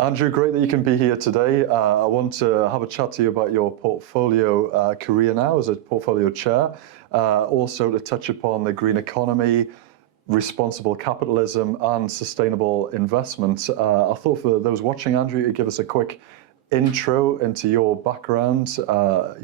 Andrew, great that you can be here today. I want to have a chat to you about your portfolio career now as a portfolio chair, also to touch upon the green economy, responsible capitalism, and sustainable investment. I thought for those watching, Andrew, you'd give us a quick intro into your background,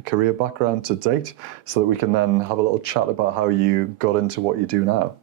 career background to date, so that we can then have a little chat about how you got into what you do now.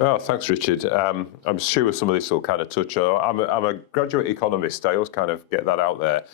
Oh, thanks, Richard. I'm sure some of this will kind of touch on. I'm a graduate economist. I always kind of get that out there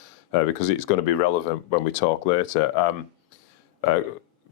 because it's going to be relevant when we talk later.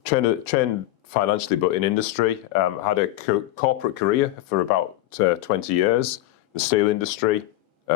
Trained financially, but in industry. Had a corporate career for about 20 years. The steel industry,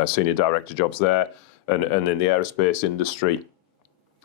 senior director jobs there, and in the aerospace industry,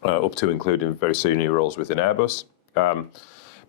up to including very senior roles within Airbus.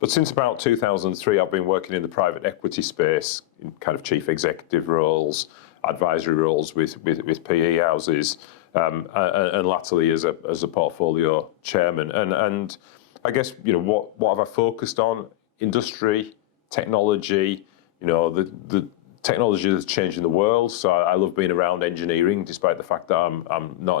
But since about 2003, I've been working in the private equity space, in kind of chief executive roles, advisory roles with PE houses, and latterly as a portfolio chairman. And I guess, what have I focused on? Industry, technology, the technology that's changing the world. So I love being around engineering, despite the fact that I'm not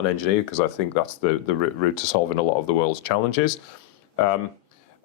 an engineer, because I think that's the route to solving a lot of the world's challenges.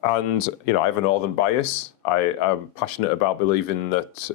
And I have a northern bias. I'm passionate about believing that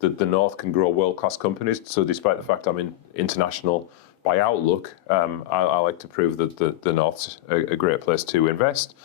the North can grow world-class companies. So despite the fact I'm international by outlook, I like to prove that the North's a great place to invest.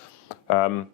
But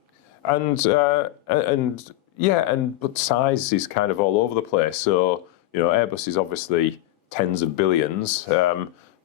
size is kind of all over the place. So Airbus is obviously tens of billions.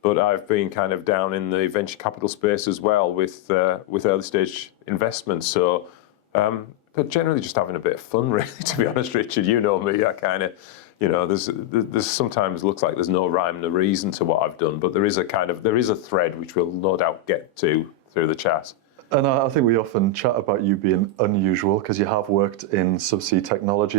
But I've been kind of down in the venture capital space as well with early stage investments. So, but generally just having a bit of fun, really, to be honest, Richard. You know me, I kind of, there's sometimes looks like there's no rhyme or reason to what I've done, but there is a thread which we'll no doubt get to through the chat. And I think we often chat about you being unusual because you have worked in subsea technology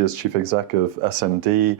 as chief exec of SND.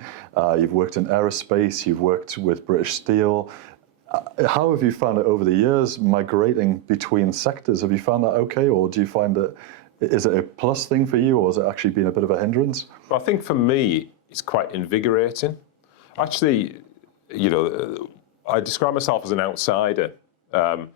You've worked in aerospace. You've worked with British Steel. How have you found it over the years migrating between sectors? Have you found that okay, or do you find that, is it a plus thing for you, or has it actually been a bit of a hindrance? Well, I think for me, it's quite invigorating. Actually, I describe myself as an outsider. I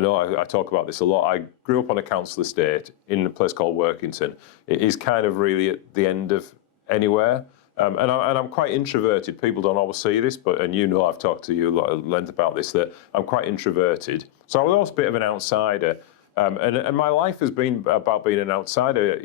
know I talk about this a lot. I grew up on a council estate in a place called Workington. It is kind of really at the end of anywhere. And I'm quite introverted. People don't always see this, I've talked to you a lot at length about this, that I'm quite introverted. So I was always a bit of an outsider. And my life has been about being an outsider.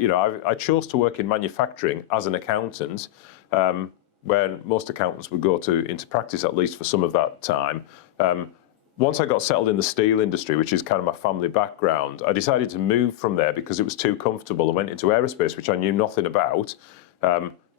I chose to work in manufacturing as an accountant, where most accountants would go into practice, at least for some of that time. Once I got settled in the steel industry, which is kind of my family background, I decided to move from there because it was too comfortable. I went into aerospace, which I knew nothing about,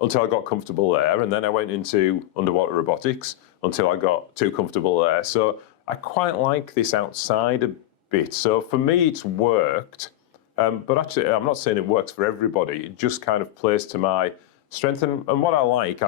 until I got comfortable there. And then I went into underwater robotics until I got too comfortable there. So I quite like this outsider bit. So for me, it's worked. But actually, I'm not saying it works for everybody. It just kind of plays to my strength. And what I like,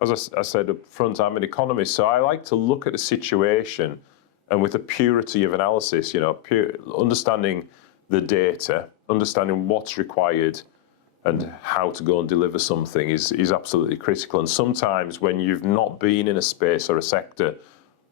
as I said up front, I'm an economist. So I like to look at a situation and with a purity of analysis, understanding the data, understanding what's required, and how to go and deliver something is absolutely critical. And sometimes when you've not been in a space or a sector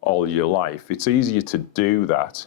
all your life, it's easier to do that.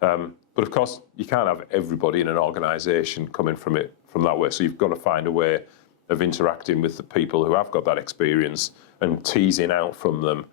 But of course, you can't have everybody in an organisation coming from that way. So you've got to find a way of interacting with the people who have got that experience and teasing out from them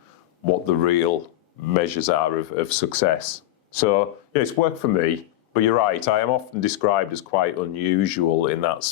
what the real measures are of success. So yeah, it's worked for me. But you're right, I am often described as quite unusual in that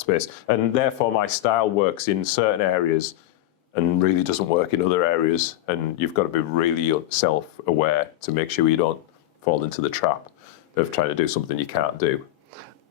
space, and therefore my style works in certain areas and really doesn't work in other areas, and you've got to be really self-aware to make sure you don't fall into the trap of trying to do something you can't do.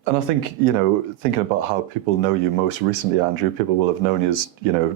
And I think, thinking about how people know you most recently, Andrew, people will have known you as,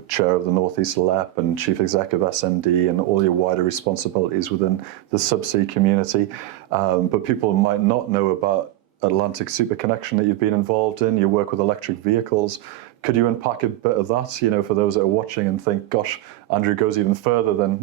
chair of the North East LEP and chief exec of SND and all your wider responsibilities within the subsea community. But people might not know about Atlantic Superconnection that you've been involved in. You work with electric vehicles. Could you unpack a bit of that, for those that are watching and think, gosh, Andrew goes even further than,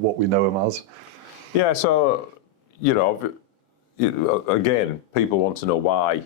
what we know him as? Yeah, so, again, people want to know why,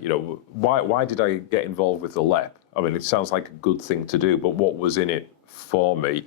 why did I get involved with the LEP? I mean, it sounds like a good thing to do, but what was in it for me?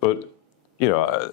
But you know,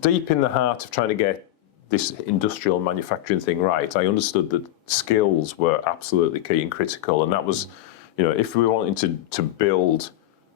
deep in the heart of trying to get this industrial manufacturing thing right, I understood that skills were absolutely key and critical, and that was, you know, if we were wanting to build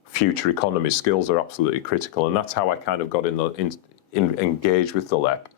future economies, skills are absolutely critical, and that's how I kind of got engaged with the LEP.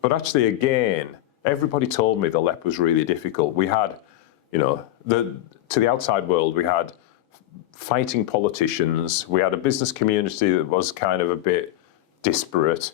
But actually, again, everybody told me the LEP was really difficult. We had, you know, to the outside world, we had fighting politicians. We had a business community that was kind of a bit disparate.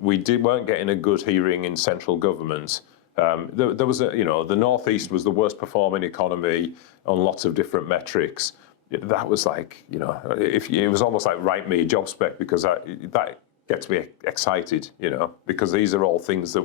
We weren't getting a good hearing in central government. There was you know, the Northeast was the worst performing economy on lots of different metrics. That was like, you know, it was almost like write me a job spec, because that gets me excited, you know, because these are all things that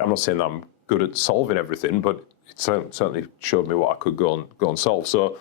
I'm not saying that I'm good at solving everything, but it certainly showed me what I could go and solve. So,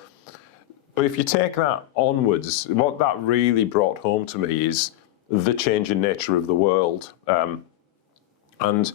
but if you take that onwards, what that really brought home to me is the changing nature of the world. And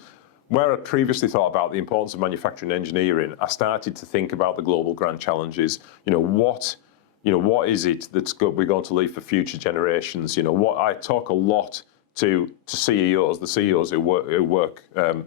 where I previously thought about the importance of manufacturing engineering, I started to think about the global grand challenges. You know, what is it that's we're going to leave for future generations? You know, what I talk a lot to CEOs, the CEOs who work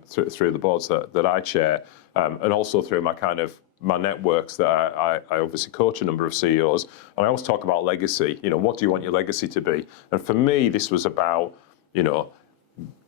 through the boards that I chair, and also through my networks that I obviously coach a number of CEOs, and I always talk about legacy. You know, what do you want your legacy to be? And for me, this was about, you know,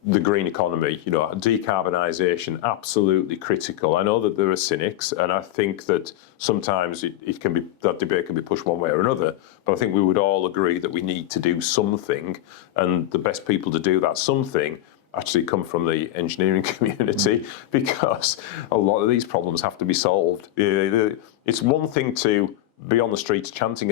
the green economy, you know, decarbonisation, absolutely critical. I know that there are cynics, and I think that sometimes that debate can be pushed one way or another, but I think we would all agree that we need to do something, and the best people to do that something actually come from the engineering community, because a lot of these problems have to be solved. It's one thing to be on the streets chanting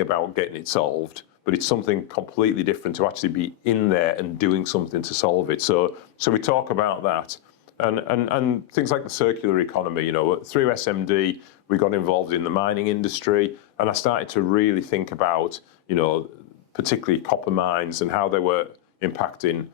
about getting it solved, but it's something completely different to actually be in there and doing something to solve it. So we talk about that. And things like the circular economy, you know, through SMD, we got involved in the mining industry, and I started to really think about, you know, particularly copper mines and how they were impacting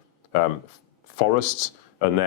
forests, and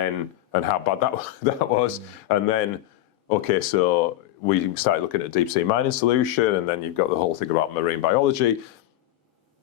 how bad that was. And then, okay, so we started looking at a deep sea mining solution, and then you've got the whole thing about marine biology.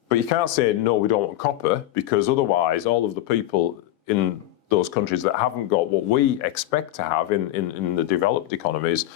But you can't say, no, we don't want copper, because otherwise all of the people in those countries that haven't got what we expect to have in the developed economies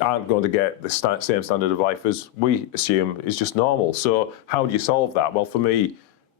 aren't going to get the same standard of life as we assume is just normal. So how do you solve that? Well, for me,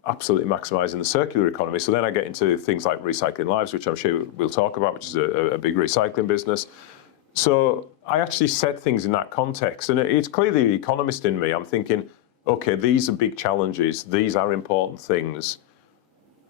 absolutely maximising the circular economy. So then I get into things like recycling lives, which I'm sure we'll talk about, which is a big recycling business. So I actually said things in that context, and it's clearly the economist in me. I'm thinking, okay, these are big challenges. These are important things.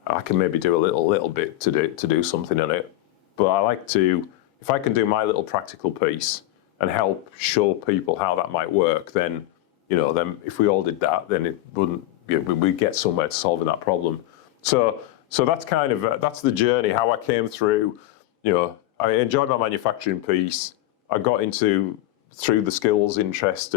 I can maybe do a little bit to do something on it. But I like to, if I can do my little practical piece and help show people how that might work, then, you know, then if we all did that, then it wouldn't, we'd get somewhere to solving that problem. So that's kind of, that's the journey, how I came through. You know, I enjoyed my manufacturing piece. I got into, through the skills interest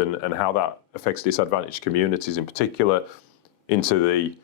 and how that affects disadvantaged communities in particular, into the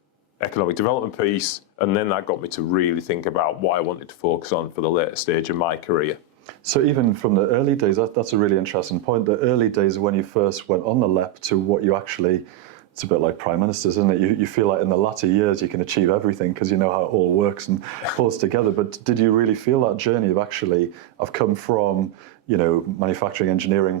economic development piece, and then that got me to really think about what I wanted to focus on for the later stage of my career. So even from the early days, that's a really interesting point. The early days when you first went on the LEP to what you actually, it's a bit like prime ministers, isn't it? You feel like in the latter years you can achieve everything because you know how it all works and pulls together. But did you really feel that journey of actually, I've come from, you know, manufacturing engineering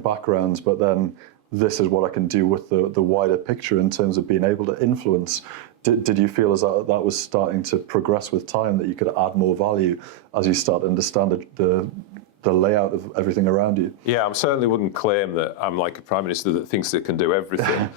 backgrounds, but then this is what I can do with the wider picture in terms of being able to influence? Did you feel as that was starting to progress with time, that you could add more value as you start to understand the layout of everything around you? Yeah, I certainly wouldn't claim that I'm like a prime minister that thinks they can do everything.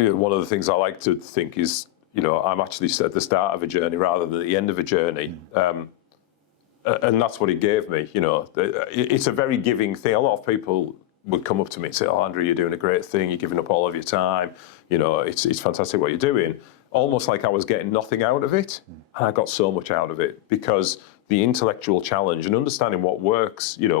One of the things I like to think is, you know, I'm actually at the start of a journey rather than at the end of a journey. And that's what it gave me, you know. It's a very giving thing. A lot of people would come up to me and say, oh, Andrew, you're doing a great thing. You're giving up all of your time. You know, it's fantastic what you're doing. Almost like I was getting nothing out of it. And I got so much out of it, because the intellectual challenge and understanding what works, you know,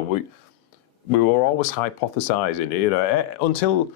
we were always hypothesizing, you know, until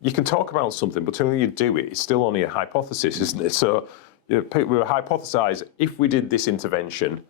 you can talk about something, but until you do it, it's still only a hypothesis, isn't it? So, you know, we were hypothesizing, if we did this intervention,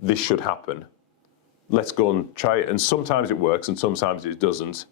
this should happen. Let's go and try it. And sometimes it works and sometimes it doesn't.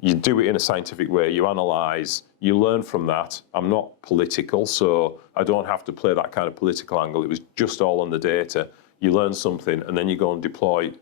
you do it in a scientific way, you analyse, you learn from that. I'm not political, so I don't have to play that kind of political angle. It was just all on the data. You learn something, and then you go and deploy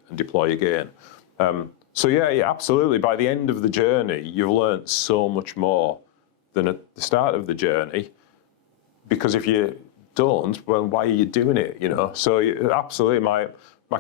again. So yeah, absolutely. By the end of the journey, you've learned so much more than at the start of the journey. Because if you don't, well, why are you doing it? You know. So absolutely, my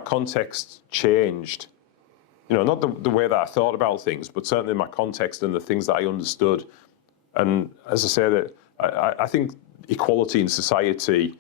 context changed. You know, not the way that I thought about things, but certainly my context and the things that I understood. And as I say, that I think equality in society,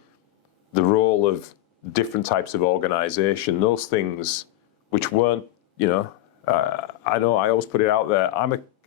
the role of different types of organisation, those things which weren't, you know, I know I always put it out there.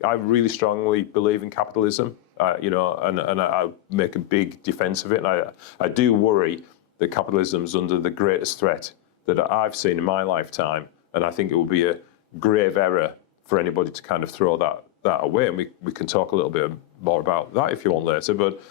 I really strongly believe in capitalism, you know, and I make a big defence of it. And I do worry that capitalism's under the greatest threat that I've seen in my lifetime. And I think it would be a grave error for anybody to kind of throw that away. And we can talk a little bit more about that if you want later. But,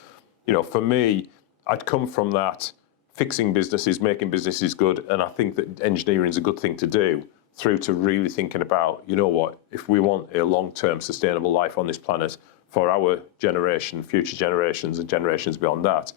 you know, for me, I'd come from that fixing businesses, making businesses good. And I think that engineering is a good thing to do, through to really thinking about, you know what, if we want a long-term sustainable life on this planet for our generation, future generations and generations beyond that,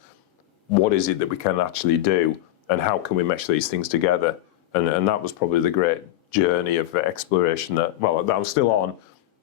what is it that we can actually do and how can we mesh these things together? And that was probably the great journey of exploration that I'm still on,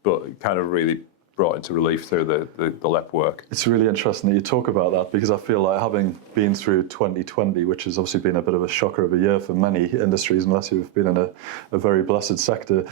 but kind of really brought into relief through the LEP work. It's really interesting that you talk about that, because I feel like, having been through 2020, which has obviously been a bit of a shocker of a year for many industries, unless you've been in a very blessed sector,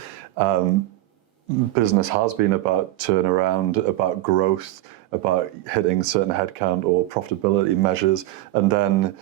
business has been about turnaround, about growth, about hitting certain headcount or profitability measures. And then,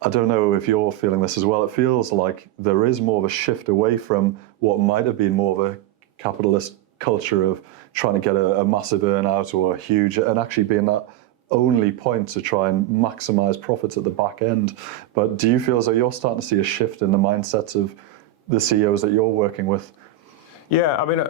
I don't know if you're feeling this as well, it feels like there is more of a shift away from what might have been more of a capitalist culture of trying to get a massive earn-out or a huge, and actually being that only point to try and maximize profits at the back end. But do you feel as though you're starting to see a shift in the mindsets of the CEOs that you're working with? Yeah, I mean,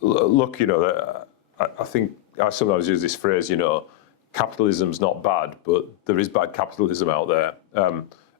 look, you know, I think I sometimes use this phrase, you know, capitalism's not bad, but there is bad capitalism out there.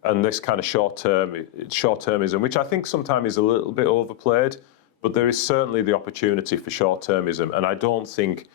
And this kind of short-termism, which I think sometimes is a little bit overplayed, but there is certainly the opportunity for short-termism. And I don't think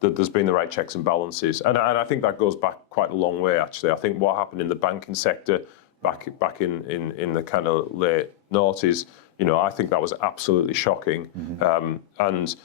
that there's been the right checks and balances. And I think that goes back quite a long way, actually. I think what happened in the banking sector back in the kind of late noughties, you know, I think that was absolutely shocking. Mm-hmm. And,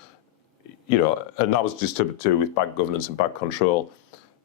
you know, and that was just to do with bad governance and bad control.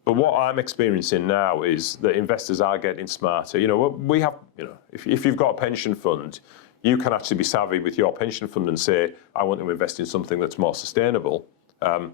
But what I'm experiencing now is that investors are getting smarter. You know, we have, you know, if you've got a pension fund, you can actually be savvy with your pension fund and say, I want to invest in something that's more sustainable. And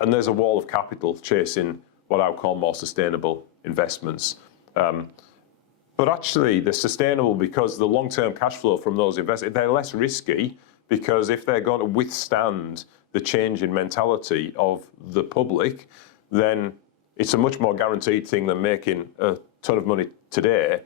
there's a wall of capital chasing what I would call more sustainable investments. But actually, they're sustainable because the long-term cash flow from those investments, they're less risky, because if they're going to withstand the change in mentality of the public, then it's a much more guaranteed thing than making a ton of money today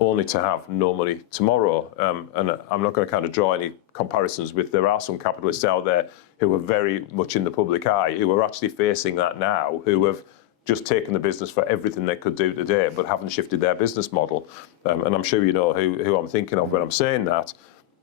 only to have no money tomorrow. And I'm not going to kind of draw any comparisons with, there are some capitalists out there who are very much in the public eye, who are actually facing that now, who have just taken the business for everything they could do today, but haven't shifted their business model. And I'm sure you know who I'm thinking of when I'm saying that,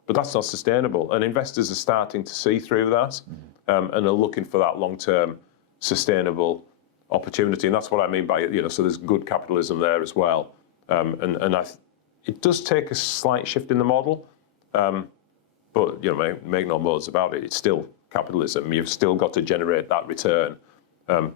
but that's not sustainable. And investors are starting to see through that, and are looking for that long-term sustainable opportunity. And that's what I mean by, you know, so there's good capitalism there as well. It does take a slight shift in the model, but, you know, make no bones about it, it's still capitalism. You've still got to generate that return,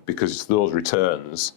because it's those returns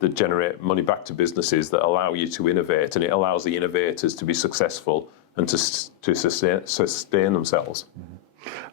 that generate money back to businesses that allow you to innovate, and it allows the innovators to be successful and to sustain themselves. Mm-hmm.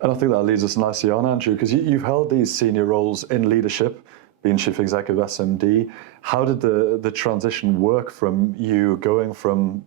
And I think that leads us nicely on, Andrew, because you've held these senior roles in leadership, being Chief Executive SMD. How did the transition work from you going from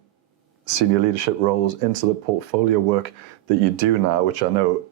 senior leadership roles into the portfolio work that you do now, which I know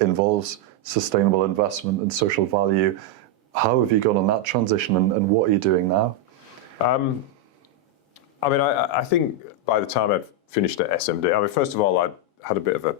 involves sustainable investment and social value? How have you gone on that transition, and what are you doing now? I mean, I think by the time I'd finished at SMD, I mean, first of all, I had a bit of a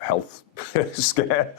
health scare.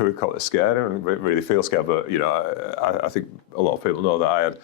We call it a scare. I don't really feel scared, but, you know, I think a lot of people know that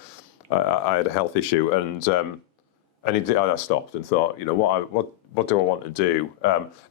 I had a health issue, and I stopped and thought, you know, what do I want to do?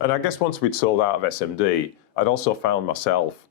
And I guess once we'd sold out of SMD, I'd also found myself,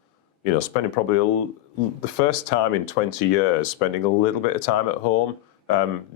spending probably the first time in 20 years, spending a little bit of time at home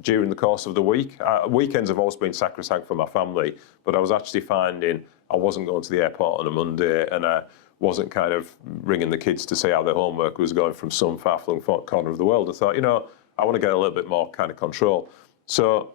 during the course of the week. Weekends have always been sacrosanct for my family, but I was actually finding I wasn't going to the airport on a Monday, and I wasn't kind of ringing the kids to say how their homework was going from some far-flung corner of the world. I thought, I want to get a little bit more kind of control. So,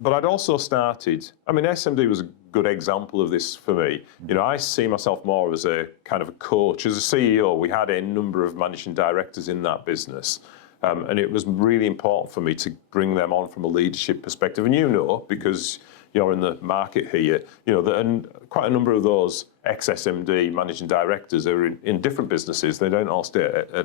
but I'd also started, SMD was a good example of this for me. I see myself more as a kind of a coach. As a CEO, we had a number of managing directors in that business. And it was really important for me to bring them on from a leadership perspective. And because you're in the market here, and quite a number of those ex-SMD managing directors are in different businesses. They don't all stay at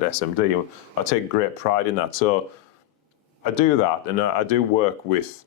SMD. And I take great pride in that. So I do that, and I do work with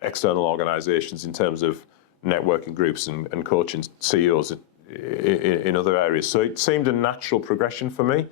external organisations in terms of networking groups and coaching CEOs in other areas. So it seemed a natural progression for me.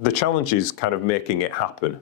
The challenge is kind of making it happen,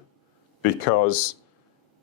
because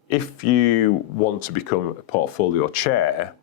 if you want to become a portfolio chair,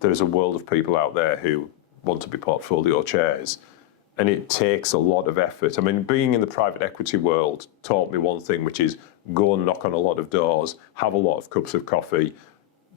there's a world of people out there who want to be portfolio chairs, and it takes a lot of effort. Being in the private equity world taught me one thing, which is go and knock on a lot of doors, have a lot of cups of coffee,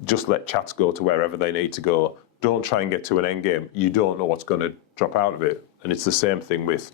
just let chats go to wherever they need to go. Don't try and get to an end game. You don't know what's going to drop out of it. And it's the same thing with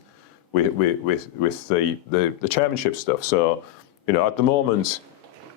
the chairmanship stuff. So, at the moment,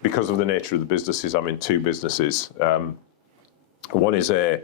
because of the nature of the businesses, I'm in two businesses. One is a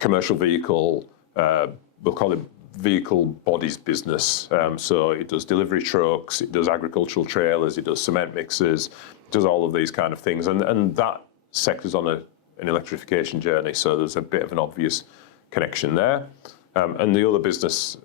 commercial vehicle, we'll call it vehicle bodies business. So it does delivery trucks, it does agricultural trailers, it does cement mixers, it does all of these kind of things. And that sector's on an electrification journey, so there's a bit of an obvious connection there. And the other business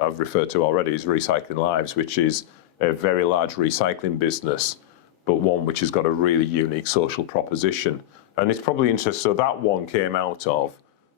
I've referred to already is Recycling Lives, which is a very large recycling business, but one which has got a really unique social proposition. And it's probably interesting, so that one came out of,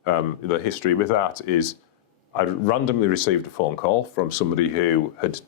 the history with that is, I randomly received a phone call from somebody who had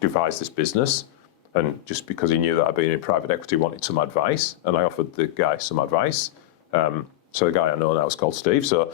devised this business, and just because he knew that I'd been in private equity, wanted some advice, and I offered the guy some advice. So the guy I know now is called Steve. So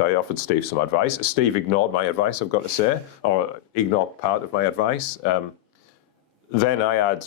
I offered Steve some advice. Steve ignored my advice, I've got to say, or ignored part of my advice. Then I had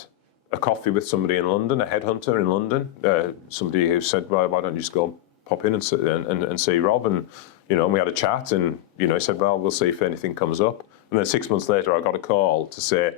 a coffee with somebody in London, a headhunter in London, somebody who said, well, why don't you just go pop in and see Rob? And, and we had a chat, and, he said, well, we'll see if anything comes up. And then 6 months later, I got a call to say,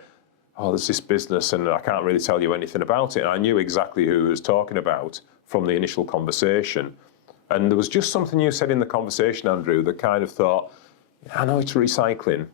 oh, there's this business, and I can't really tell you anything about it. And I knew exactly who he was talking about from the initial conversation. And there was just something you said in the conversation, Andrew, that kind of thought, I know it's recycling,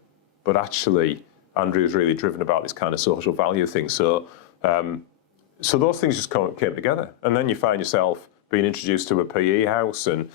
but actually, Andrew's really driven about this kind of social value thing. So those things just came together. And then you find yourself being introduced to a PE house, and,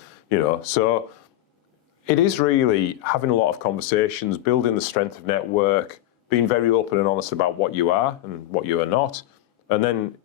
so it is really having a lot of conversations, building the strength of network, being very open and honest about what you are and what you are not, and then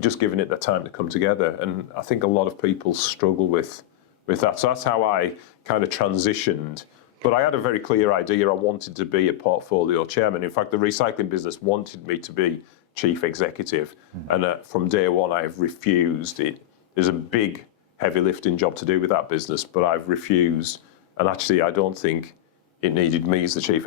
just giving it the time to come together. And I think a lot of people struggle with that. So that's how I kind of transitioned. But I had a very clear idea. I wanted to be a portfolio chairman. In fact, the recycling business wanted me to be chief executive. And from day one, I've refused it. There's a big, heavy lifting job to do with that business, but I've refused. And actually, I don't think it needed me as the chief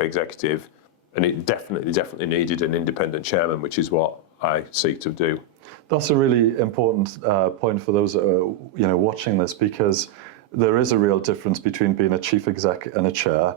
executive. And it definitely needed an independent chairman, which is what I seek to do. That's a really important point for those that are, watching this, because there is a real difference between being a chief exec and a chair.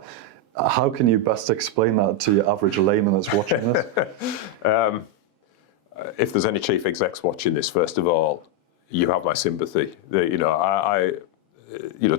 How can you best explain that to your average layman that's watching this? If there's any chief execs watching this, first of all, you have my sympathy.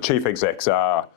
Chief execs are,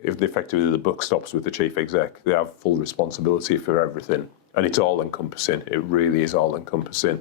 if effectively the buck stops with the chief exec, they have full responsibility for everything, and it's all encompassing. It really is all encompassing.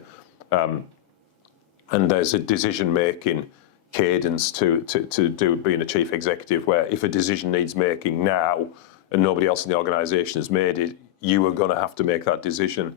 And there's a decision-making cadence to do being a chief executive, where if a decision needs making now and nobody else in the organisation has made it, you are going to have to make that decision.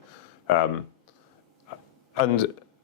And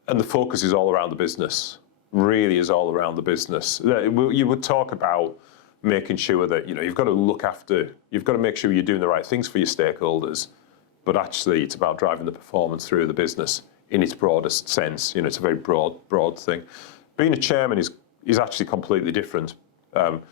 the focus is all around the business, really is all around the business. You would talk about making sure that, you've got to make sure you're doing the right things for your stakeholders, but actually it's about driving the performance through the business in its broadest sense. It's a very broad thing. Being a chairman is actually completely different.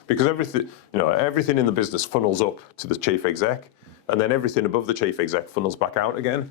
because everything in the business funnels up to the chief exec, and then everything above the chief exec funnels back out again.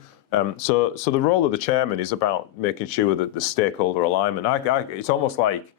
So the role of the chairman is about making sure that the stakeholder alignment. It's almost like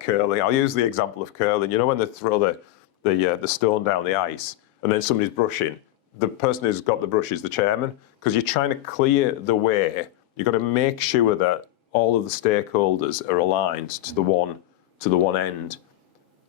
curling. I'll use the example of curling. You know, when they throw the stone down the ice, and then somebody's brushing. The person who's got the brush is the chairman, because you're trying to clear the way. You've got to make sure that all of the stakeholders are aligned to the one end.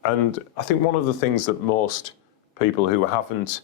And I think one of the things that most people who haven't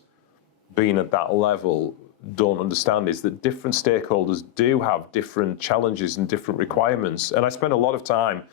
been at that level don't understand is that different stakeholders do have different challenges and different requirements. And I spend a lot of time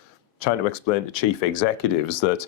trying to explain to chief executives that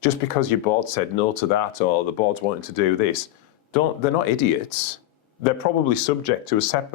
just because your board said no to that, or the board's wanting to do this, they're not idiots. They're probably subject to a set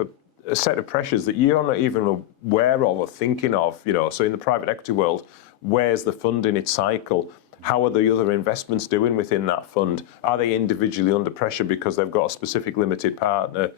of pressures that you're not even aware of or thinking of. You know, so in the private equity world, where's the fund in its cycle? How are the other investments doing within that fund? Are they individually under pressure because they've got a specific limited partner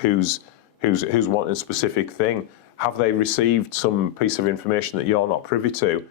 who's wanting a specific thing? Have they received some piece of information that you're not privy to?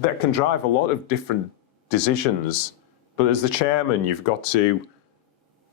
That can drive a lot of different decisions. But as the chairman, you've got to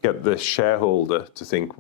get the shareholder to think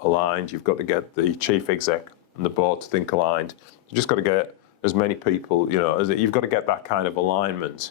aligned. You've got to get the chief exec and the board to think aligned. You've just got to get as many people, you know, you've got to get that kind of alignment.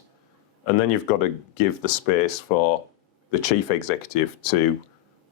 And then you've got to give the space for the chief executive to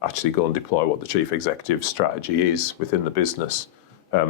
actually go and deploy what the chief executive's strategy is within the business.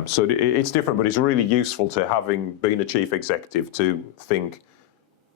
So it's different, but it's really useful to, having been a chief executive, to think,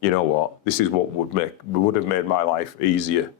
you know what, this is what would have made my life easier.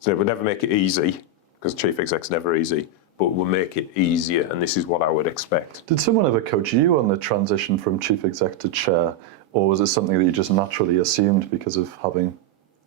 So it would never make it easy, because chief exec's never easy, but we'll make it easier, and this is what I would expect. Did someone ever coach you on the transition from chief exec to chair, or was it something that you just naturally assumed because of having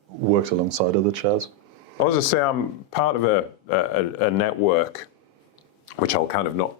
worked alongside other chairs? I was going to say, I'm part of a network, which I'll kind of not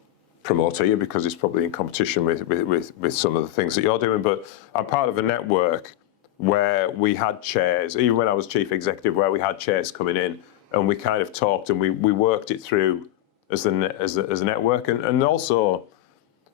promote here because it's probably in competition with some of the things that you're doing, but I'm part of a network where we had chairs, even when I was chief executive, where we had chairs coming in, and we kind of talked and we worked it through as a network. And also,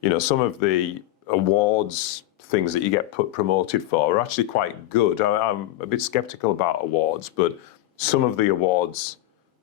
you know, some of the awards things that you get promoted for are actually quite good. I'm a bit skeptical about awards, but some of the awards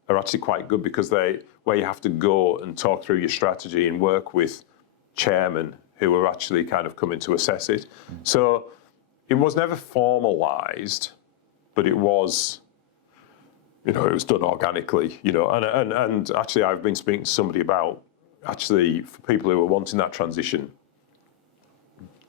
are actually quite good because where you have to go and talk through your strategy and work with chairmen who are actually kind of coming to assess it. So it was never formalized, but it was, you know, it was done organically, you know, and actually I've been speaking to somebody about, actually, for people who are wanting that transition,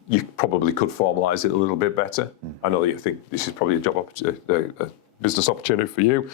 you probably could formalize it a little bit better. I know that you think this is probably a business opportunity for you,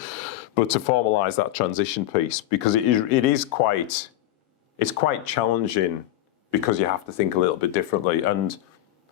but to formalize that transition piece, because it's quite challenging, because you have to think a little bit differently. And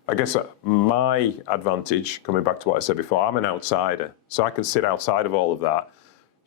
I guess my advantage, coming back to what I said before, I'm an outsider, so I can sit outside of all of that.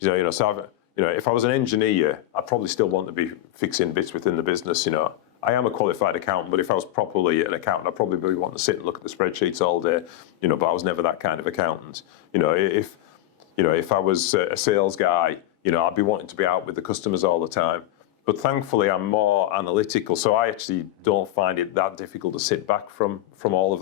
You know, so if I was an engineer, I'd probably still want to be fixing bits within the business. You know, I am a qualified accountant, but if I was properly an accountant, I'd probably want to sit and look at the spreadsheets all day. You know, but I was never that kind of accountant. You know, if I was a sales guy, you know, I'd be wanting to be out with the customers all the time. But thankfully, I'm more analytical, so I actually don't find it that difficult to sit back from all of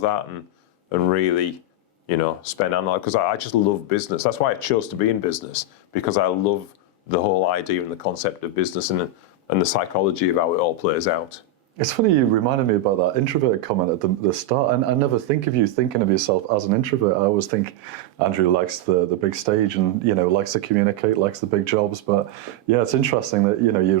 that and really, you know, spend analysis, because I just love business. That's why I chose to be in business, because I love the whole idea and the concept of business and the psychology of how it all plays out. It's funny you reminded me about that introvert comment at the start. And I never think of you thinking of yourself as an introvert. I always think Andrew likes the big stage and, you know, likes to communicate, likes the big jobs. But yeah, it's interesting that, you know, you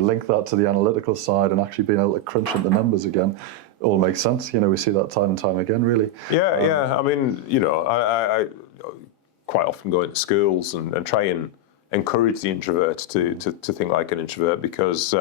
link that to the analytical side and actually being able to crunch at the numbers again. All makes sense. You know, we see that time and time again, really. Yeah. I mean, you know, I quite often go into schools and try and encourage the introvert to think like an introvert, because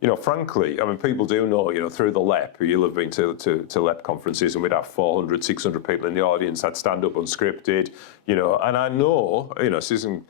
you know, frankly, I mean, people do know, you know, through the LEP, you'll have been to LEP conferences, and we'd have 400, 600 people in the audience. I'd stand up unscripted, you know, and I know, you know, this isn't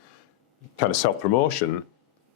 kind of self-promotion,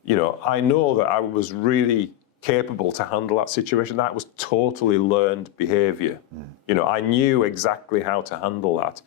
you know, I know that I was really capable to handle that situation. That was totally learned behavior. You know, I knew exactly how to handle that.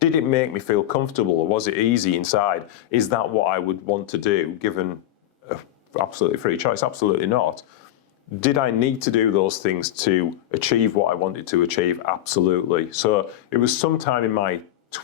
Did it make me feel comfortable, or was it easy inside? Is that what I would want to do, given absolutely free choice? Absolutely not. Did I need to do those things to achieve what I wanted to achieve? Absolutely. So it was sometime in my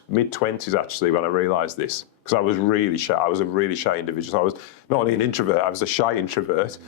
mid-20s actually when I realised this, because I was really shy. I was a really shy individual. So I was not only an introvert, I was a shy introvert.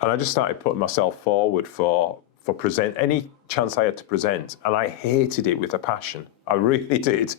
And I just started putting myself forward for present any chance I had to present, and I hated it with a passion. I really did,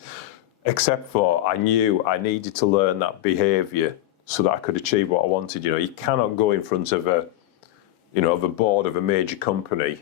except for I knew I needed to learn that behaviour so that I could achieve what I wanted. You know, you cannot go in front of a board of a major company,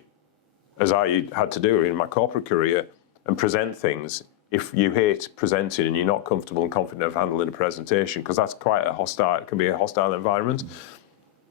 as I had to do in my corporate career, and present things if you hate presenting and you're not comfortable and confident of handling a presentation, because that's quite a hostile, it can be a hostile environment.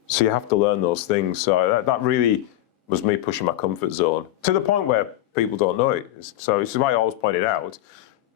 So you have to learn those things. So that really was me pushing my comfort zone to the point where people don't know it. So this is why I always pointed out,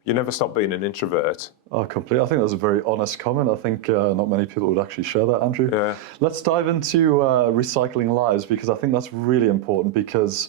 you never stop being an introvert. Oh, completely. I think that's a very honest comment. I think not many people would actually share that, Andrew. Yeah. Let's dive into recycling lives, because I think that's really important, because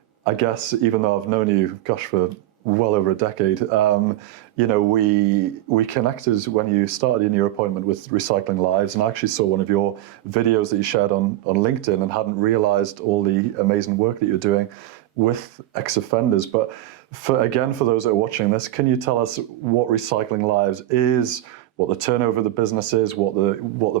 I guess even though I've known you, gosh, for well over a decade, you know, we connected when you started in your appointment with Recycling Lives, and I actually saw one of your videos that you shared on LinkedIn and hadn't realized all the amazing work that you're doing with ex-offenders. But for those that are watching this, can you tell us what Recycling Lives is, what the turnover of the business is, what the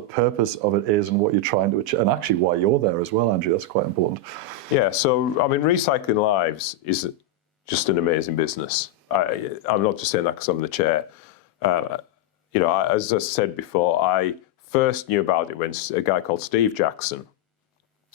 purpose of it is, and what you're trying to achieve, and actually why you're there as well, Andrew? That's quite important. Yeah, so I mean, Recycling Lives is just an amazing business. I'm not just saying that because I'm the chair. You know, as I said before, I first knew about it when a guy called Steve Jackson,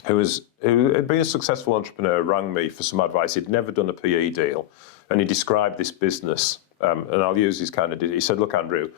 who had been a successful entrepreneur, rang me for some advice. He'd never done a PE deal, and he described this business. And I'll use his kind of. He said, "Look, Andrew,"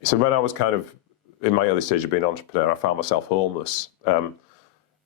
he said, "when I was kind of in my early stage of being an entrepreneur, I found myself homeless. And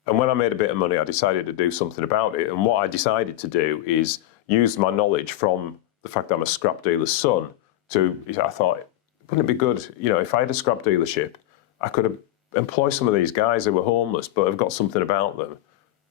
when I made a bit of money, I decided to do something about it. And what I decided to do is use my knowledge from the fact that I'm a scrap dealer's son I thought, wouldn't it be good, you know, if I had a scrap dealership, I could employ some of these guys who were homeless but have got something about them,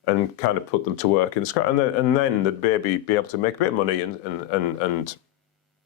and kind of put them to work in the scrap, and then they'd maybe be able to make a bit of money and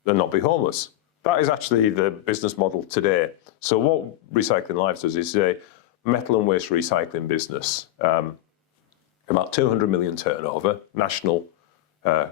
not be homeless." That is actually the business model today. So what Recycling Lives does is a metal and waste recycling business, about 200 million turnover, national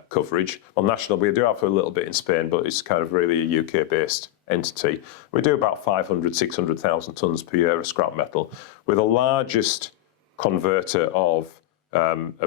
coverage. Well, national, we do have a little bit in Spain, but it's kind of really a UK-based entity. We do about 500, 600,000 tonnes per year of scrap metal. We're the largest converter of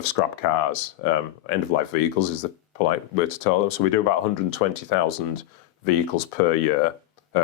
scrap cars. End-of-life vehicles is the polite way to tell them. So we do about 120,000 vehicles per year,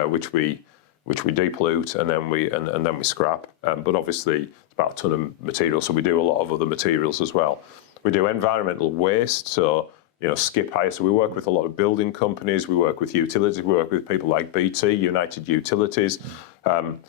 which we depollute and then we scrap. But obviously, it's about a ton of material, so we do a lot of other materials as well. We do environmental waste, so you know, skip hire. So we work with a lot of building companies. We work with utilities. We work with people like BT, United Utilities, and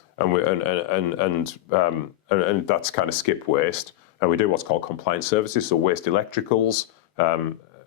that's kind of skip waste. And we do what's called compliance services, so waste electricals.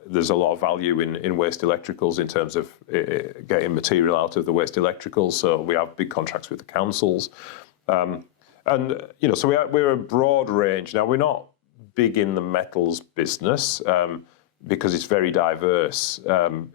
There's a lot of value in waste electricals in terms of getting material out of the waste electricals. So we have big contracts with the councils, and you know, so we're a broad range. Now we're not big in the metals business because it's very diverse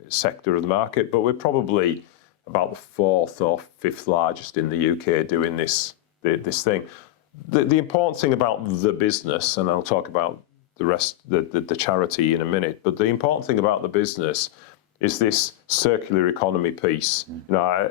sector of the market, but we're probably about the 4th or 5th largest in the UK doing this thing. The important thing about the business, and I'll talk about the rest, the charity in a minute, but the important thing about the business is this circular economy piece. You know,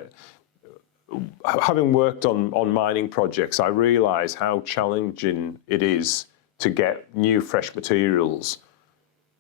having worked on mining projects, I realise how challenging it is to get new fresh materials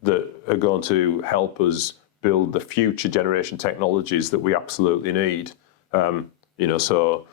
that are going to help us build the future generation technologies that we absolutely need. You know, so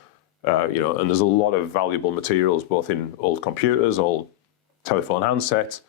you know, and there's a lot of valuable materials both in old computers, old telephone handsets,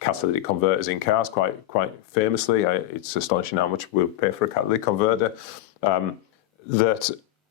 catalytic converters in cars. Quite famously, it's astonishing how much we'll pay for a catalytic converter. That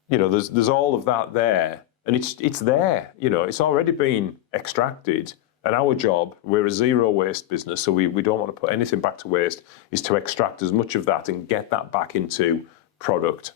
you know, there's all of that there, and it's there. You know, it's already been extracted. And our job, we're a zero waste business, so we don't want to put anything back to waste, is to extract as much of that and get that back into product.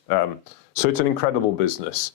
So it's an incredible business.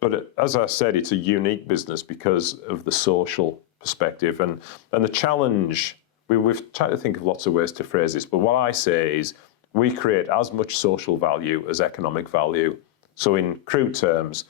But as I said, it's a unique business because of the social perspective. And the challenge, we've tried to think of lots of ways to phrase this, but what I say is we create as much social value as economic value. So in crude terms,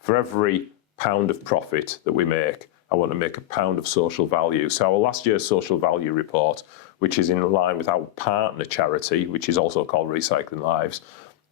for every pound of profit that we make, I want to make £1 of social value. So our last year's social value report, which is in line with our partner charity, which is also called Recycling Lives,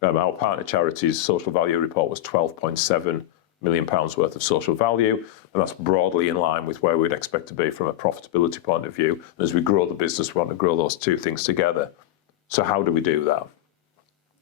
our partner charity's social value report was £12.7 million worth of social value, and that's broadly in line with where we'd expect to be from a profitability point of view. And as we grow the business, we want to grow those two things together. So how do we do that?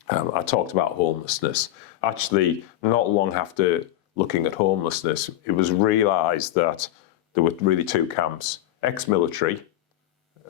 I talked about homelessness. Actually, not long after looking at homelessness, it was realised that there were really two camps: ex-military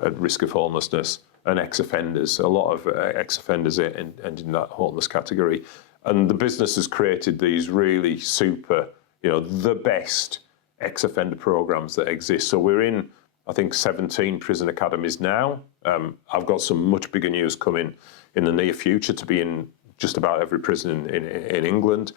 at risk of homelessness and ex-offenders. A lot of ex-offenders end in that homeless category. And the business has created these really super, the best ex-offender programs that exist. So we're in, I think, 17 prison academies now. I've got some much bigger news coming in the near future to be in just about every prison in England.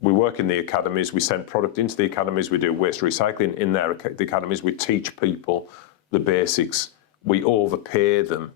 We work in the academies, we send product into the academies, we do waste recycling in the academies, we teach people the basics, we overpay them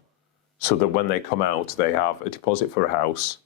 so that when they come out, they have a deposit for a house,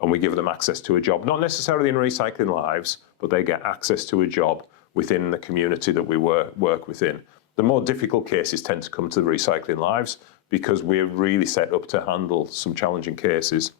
and we give them access to a job. Not necessarily in Recycling Lives, but they get access to a job within the community that we work within. The more difficult cases tend to come to the Recycling Lives because we're really set up to handle some challenging cases.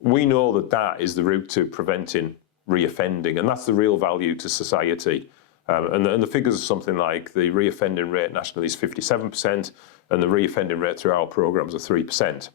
We know that that is the route to preventing reoffending, and that's the real value to society. And the figures are something like the reoffending rate nationally is 57%, and the reoffending rate through our programs are 3%,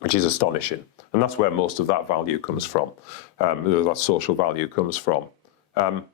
which is astonishing. And that's where most of that value comes from, that social value comes from. And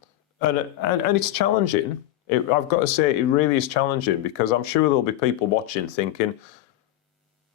it's challenging. I've got to say, it really is challenging, because I'm sure there'll be people watching thinking,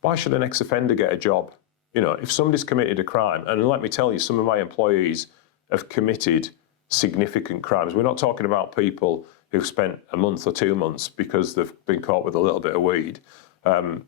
why should an ex-offender get a job? If somebody's committed a crime, and let me tell you, some of my employees have committed significant crimes. We're not talking about people who've spent a month or 2 months because they've been caught with a little bit of weed. I'll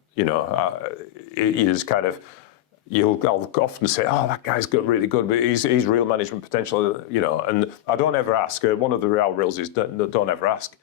often say, oh, that guy's got really good, but he's real management potential, and I don't ever ask. One of the real rules is don't ever ask.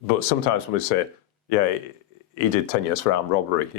But sometimes when we say, yeah, he did 10 years for armed robbery,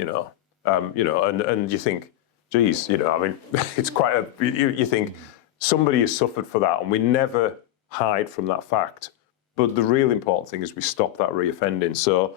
and you think, geez, it's quite you think somebody has suffered for that, and we never hide from that fact. But the real important thing is we stop that reoffending. So,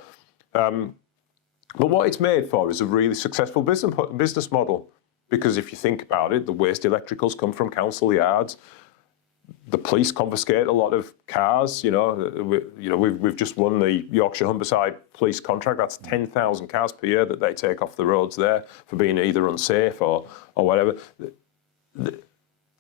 but what it's made for is a really successful business model. Because if you think about it, the waste electricals come from council yards. The police confiscate a lot of cars. We've just won the Yorkshire Humberside police contract. That's 10,000 cars per year that they take off the roads there for being either unsafe or whatever.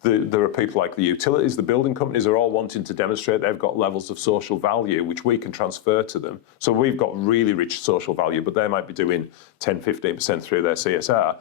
There are people like the utilities, the building companies are all wanting to demonstrate they've got levels of social value which we can transfer to them. So we've got really rich social value, but they might be doing 10, 15% through their CSR.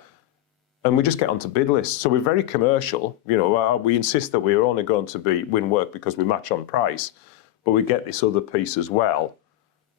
And we just get onto bid lists. So we're very commercial. We insist that we're only going to win work because we match on price, but we get this other piece as well.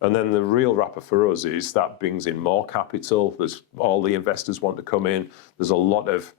And then the real wrapper for us is that brings in more capital. There's all the investors want to come in. There's a lot of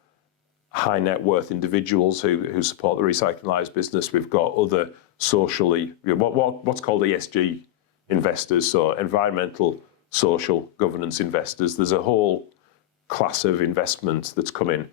high net worth individuals who support the Recycling Lives business. We've got other socially, what's called ESG investors, so environmental, social, governance investors. There's a whole class of investment that's come in.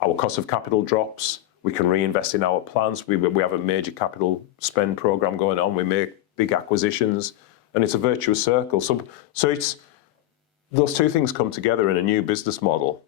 Our cost of capital drops. We can reinvest in our plans. We have a major capital spend program going on. We make big acquisitions, and it's a virtuous circle. So it's those two things come together in a new business model,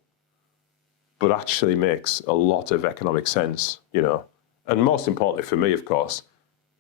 but actually makes a lot of economic sense, And most importantly for me, of course,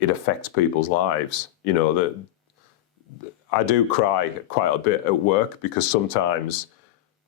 it affects people's lives. I do cry quite a bit at work because sometimes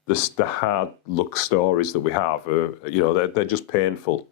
the hard luck stories that we have are, they're just painful.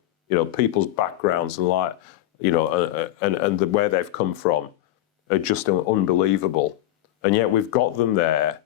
People's backgrounds and and where they've come from are just unbelievable. And yet we've got them there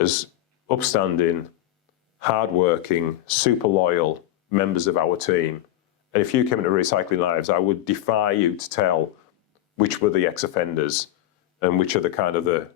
as upstanding, hard-working, super loyal members of our team. And if you came into Recycling Lives, I would defy you to tell which were the ex-offenders and which are the kind of the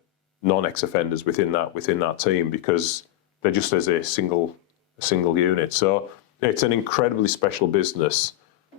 non-ex-offenders within that team, because they're just as a single unit. So it's an incredibly special business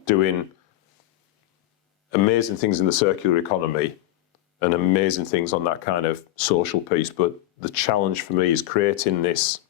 doing amazing things in the circular economy and amazing things on that kind of social piece. But the challenge for me is creating this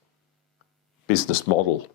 business model,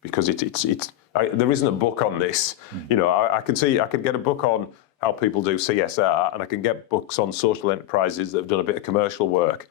because there isn't a book on this. I could get a book on how people do CSR, and I can get books on social enterprises that have done a bit of commercial work,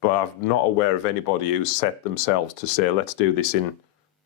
but I'm not aware of anybody who's set themselves to say, let's do this in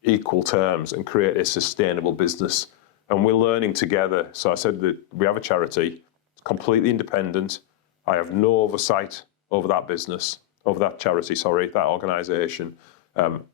equal terms and create a sustainable business. And we're learning together. So I said that we have a charity, it's completely independent. I have no oversight over that business, over that charity, sorry, that organisation.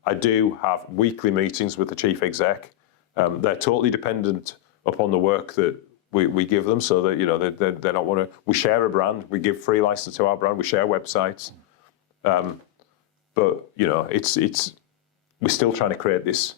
I do have weekly meetings with the chief exec. They're totally dependent upon the work that we give them, so that, you know, they don't want to. We share a brand. We give free license to our brand. We share websites, but you know, we're still trying to create this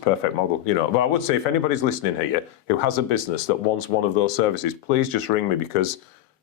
perfect model. You know, but I would say if anybody's listening here who has a business that wants one of those services, please just ring me, because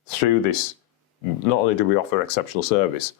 through this, not only do we offer exceptional service,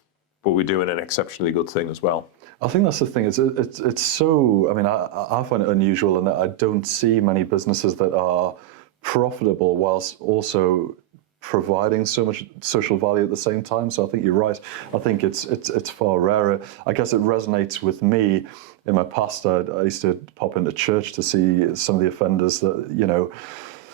but we're doing an exceptionally good thing as well. I think that's the thing. It's so. I mean, I find it unusual in that I don't see many businesses that are profitable whilst also providing so much social value at the same time. So I think you're right. I think it's far rarer. I guess it resonates with me. In my past, I used to pop into church to see some of the offenders that, you know,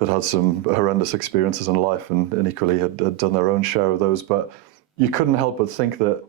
had some horrendous experiences in life, and equally had done their own share of those. But you couldn't help but think that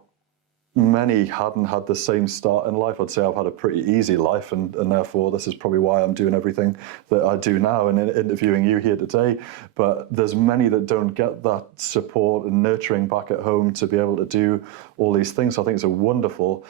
many hadn't had the same start in life. I'd say I've had a pretty easy life, and therefore this is probably why I'm doing everything that I do now and interviewing you here today. But there's many that don't get that support and nurturing back at home to be able to do all these things. So I think it's a wonderful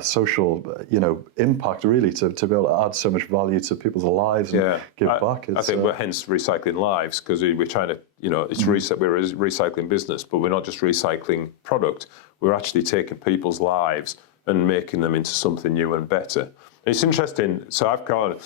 social, you know, impact really to be able to add so much value to people's lives and give back. I think we're hence recycling lives, because we're trying to, you know, we're a recycling business, but we're not just recycling product. We're actually taking people's lives and making them into something new and better. And it's interesting. So I've gone,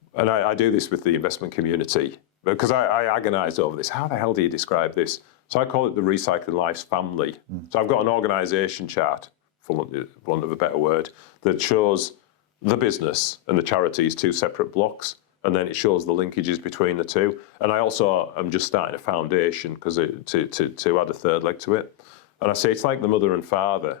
and I do this with the investment community, because I agonised over this. How the hell do you describe this? So I call it the Recycling Lives family. So I've got an organisation chart, for want of a better word, that shows the business and the charity as two separate blocks, and then it shows the linkages between the two. And I also am just starting a foundation to add a third leg to it. And I say it's like the mother and father,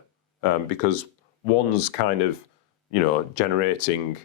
because one's kind of, you know, generating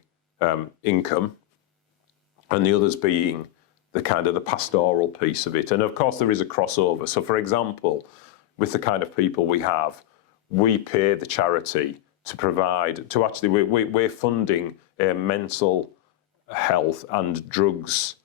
income, and the other's being the kind of the pastoral piece of it. And of course there is a crossover. So for example, with the kind of people we have, we pay the charity to provide, to actually, we're funding a mental health and drugs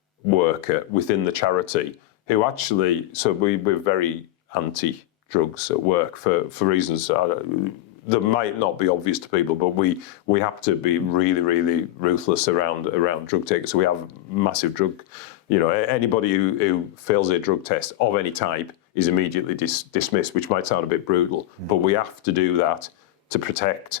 worker within the charity who actually, so we're very anti-drugs at work for reasons that might not be obvious to people, but we have to be really, really ruthless around drug takers. So we have massive drug, you know, anybody who fails a drug test of any type is immediately dismissed, which might sound a bit brutal, but we have to do that to protect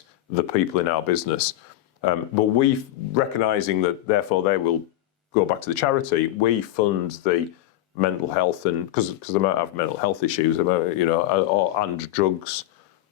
the people in our business. But we, recognising that therefore they will go back to the charity, we fund the mental health, and because they might have mental health issues, you know, and drugs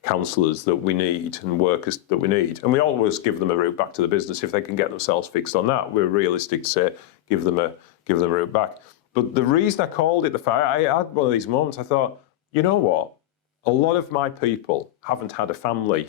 counsellors that we need and workers that we need. And we always give them a route back to the business if they can get themselves fixed on that. We're realistic to say, give them a route back. But the reason I called it the fire, I had one of these moments, I thought, you know what? A lot of my people haven't had a family.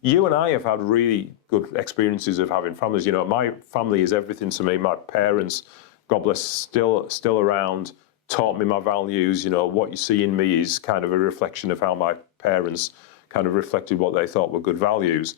You and I have had really good experiences of having families. You know, my family is everything to me. My parents, God bless, still around, taught me my values. You know, what you see in me is kind of a reflection of how my parents kind of reflected what they thought were good values.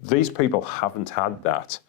These people haven't had that.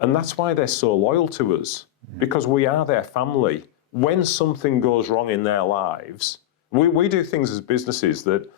And that's why they're so loyal to us, because we are their family. When something goes wrong in their lives, we do things as businesses that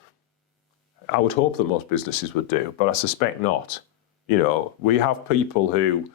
I would hope that most businesses would do, but I suspect not. You know, we have people who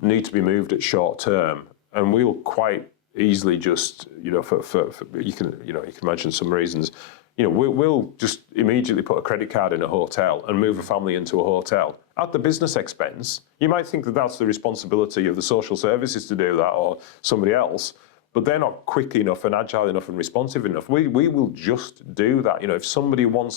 need to be moved at short term, and we'll quite easily just, you know, for you can imagine some reasons. You know, we'll just immediately put a credit card in a hotel and move a family into a hotel at the business expense. You might think that that's the responsibility of the social services to do that, or somebody else, but they're not quick enough and agile enough and responsive enough. We will just do that. You know, if somebody wants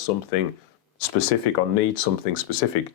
something specific or needs something specific,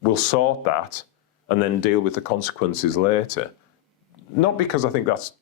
we'll sort that and then deal with the consequences later. Not because I think that's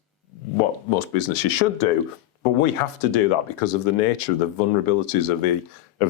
what most businesses should do, but we have to do that because of the nature of the vulnerabilities of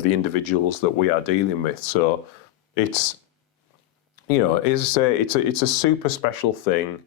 the individuals that we are dealing with. So it's, you know, it's a super special thing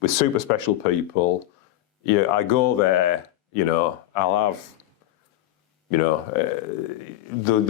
with super special people. yeah, I go there, I'll have, they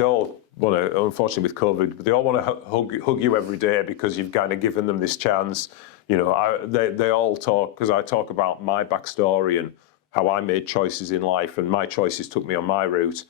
all want to, unfortunately with COVID, they all want to hug you every day because you've kind of given them this chance. They all talk, because I talk about my backstory and how I made choices in life, and my choices took me on my route.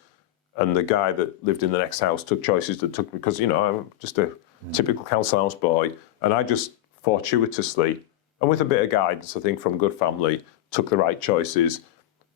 And the guy that lived in the next house took choices that took me, because, I'm just a typical council house boy. And I just fortuitously, and with a bit of guidance, I think, from good family, took the right choices.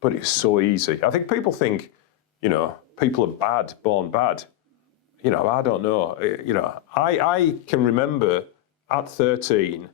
But it's so easy. I think people think, people are bad, born bad. I don't know. I can remember at 13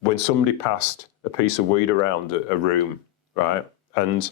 when somebody passed a piece of weed around a room, right? And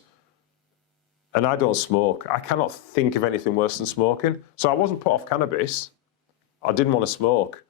I don't smoke. I cannot think of anything worse than smoking. So I wasn't put off cannabis. I didn't want to smoke.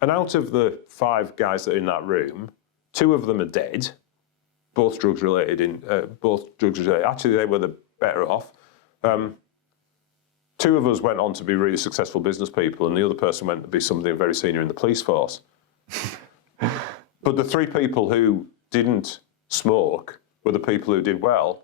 And out of the 5 guys that are in that room, 2 of them are dead, both drugs related. Actually, they were the better off. 2 of us went on to be really successful business people, and the other person went to be something very senior in the police force. But the 3 people who didn't smoke were the people who did well.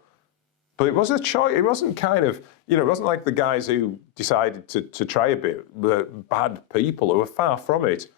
But it was a choice. It wasn't kind of, it wasn't like the guys who decided to try a bit were bad people who were far from it.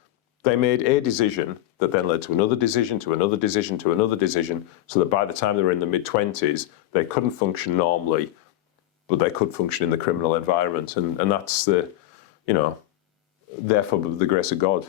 They made a decision that then led to another decision, to another decision, to another decision, so that by the time they were in the mid-20s, they couldn't function normally, but they could function in the criminal environment. And that's the, therefore the grace of God,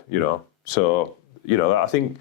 So, I think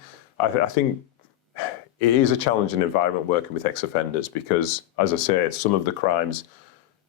it is a challenging environment working with ex-offenders because, as I say, some of the crimes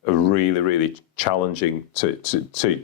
are really, really challenging to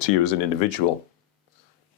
you as an individual.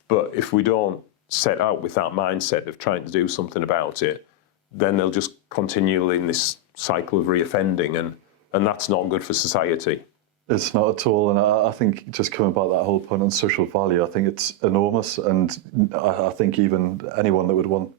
But if we don't set out with that mindset of trying to do something about it, then they'll just continue in this cycle of reoffending, and that's not good for society. It's not at all, and I think just coming back to that whole point on social value, I think it's enormous, and I think even anyone that would want,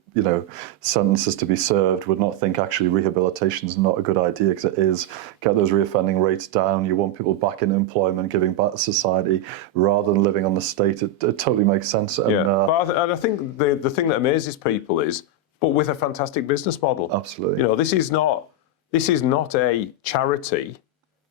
sentences to be served would not think actually rehabilitation is not a good idea, because it is. Get those reoffending rates down. You want people back in employment, giving back to society, rather than living on the state. It totally makes sense. And, and I think the thing that amazes people is, but with a fantastic business model. Absolutely. This is not a charity.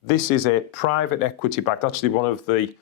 This is a private equity backed, actually one of the,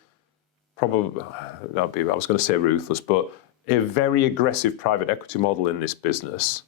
I was going to say ruthless, but a very aggressive private equity model in this business.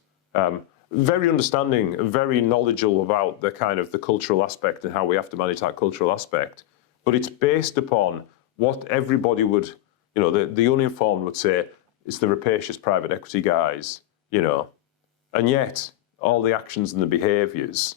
Very understanding, very knowledgeable about the kind of the cultural aspect and how we have to manage that cultural aspect. But it's based upon what everybody would, the uninformed would say, it's the rapacious private equity guys, And yet, all the actions and the behaviours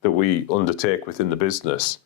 that we undertake within the business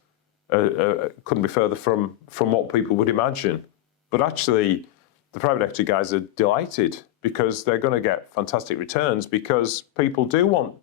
couldn't be further from what people would imagine. But actually, the private equity guys are delighted because they're going to get fantastic returns, because people do want,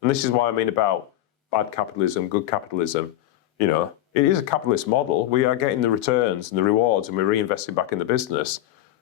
and this is why I mean about bad capitalism, good capitalism, it is a capitalist model. We are getting the returns and the rewards, and we're reinvesting back in the business,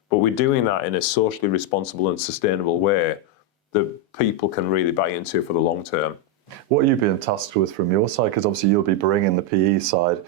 but we're doing that in a socially responsible and sustainable way that people can really buy into for the long term. What are you being tasked with from your side? Because obviously you'll be bringing the PE side,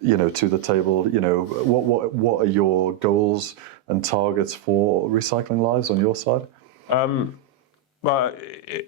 to the table. What are your goals and targets for Recycling Lives on your side? Well,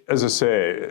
as I say,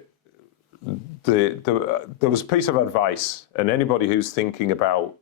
there was a piece of advice, and anybody who's thinking about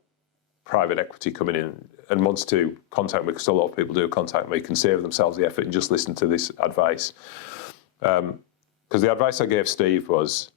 private equity coming in and wants to contact me, because a lot of people do contact me, can save themselves the effort and just listen to this advice. Because the advice I gave Steve was,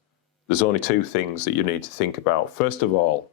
there's only 2 things that you need to think about. First of all,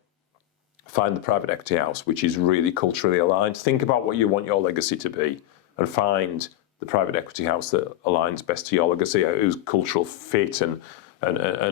find the private equity house, which is really culturally aligned. Think about what you want your legacy to be, and find the private equity house that aligns best to your legacy, whose cultural fit and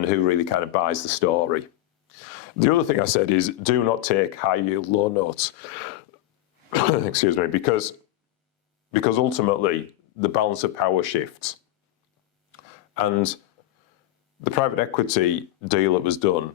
who really kind of buys the story. The other thing I said is, do not take high yield low notes. Excuse me, because ultimately the balance of power shifts. And the private equity deal that was done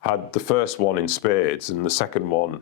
had the first one in spades, and the second one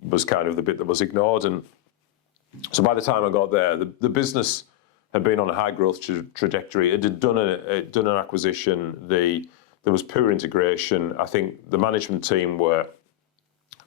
was kind of the bit that was ignored. And so by the time I got there, the business had been on a high growth trajectory. It had done an acquisition. There was poor integration. I think the management team were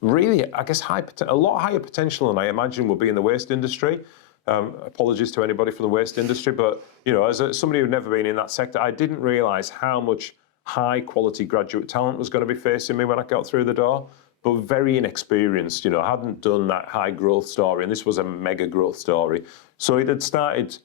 really, I guess, a lot higher potential than I imagine would be in the waste industry. Apologies to anybody from the waste industry, but as somebody who'd never been in that sector, I didn't realise how much high quality graduate talent was going to be facing me when I got through the door. But very inexperienced, I hadn't done that high growth story, and this was a mega growth story. So it had started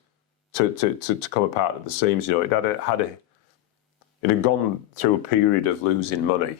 to come apart at the seams. It had gone through a period of losing money.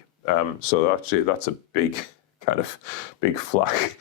So actually, that's a big flag.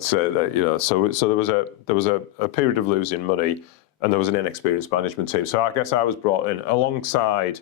So there was a period of losing money, and there was an inexperienced management team. So I guess I was brought in alongside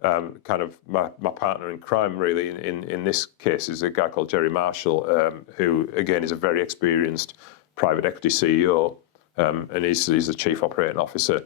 my partner in crime, really, in this case, is a guy called Jerry Marshall, who, again, is a very experienced private equity CEO, and he's the chief operating officer.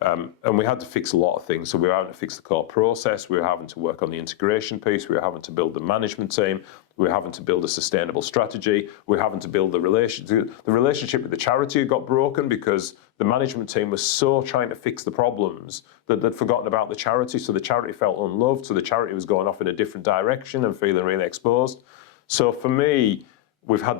And we had to fix a lot of things. So we were having to fix the core process, we were having to work on the integration piece, we were having to build the management team, we were having to build a sustainable strategy, we were having to build the relationship. The relationship with the charity got broken because the management team was so trying to fix the problems that they'd forgotten about the charity. So the charity felt unloved, so the charity was going off in a different direction and feeling really exposed. So for me, we've had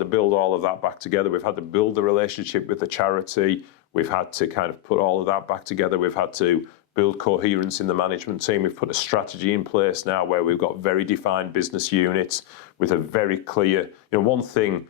to build all of that back together. We've had to build the relationship with the charity. We've had to kind of put all of that back together. We've had to build coherence in the management team. We've put a strategy in place now where we've got very defined business units with a very clear, one thing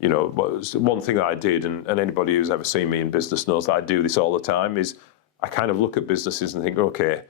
that I did, and anybody who's ever seen me in business knows that I do this all the time, is I kind of look at businesses and think, okay,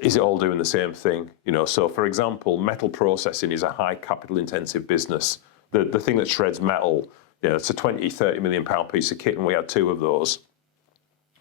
is it all doing the same thing? So for example, metal processing is a high capital intensive business. The thing that shreds metal, it's a 20, 30 million pound piece of kit, and we had 2 of those.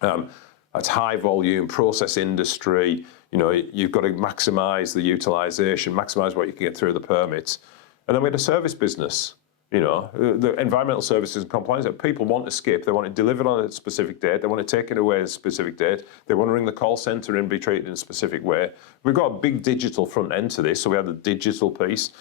That's high volume process industry. You've got to maximise the utilisation, maximise what you can get through the permits. And then we had a service business. The environmental services and compliance that people want to skip. They want it delivered on a specific date. They want to take it away at a specific date. They want to ring the call centre and be treated in a specific way. We've got a big digital front end to this, so we had the digital piece.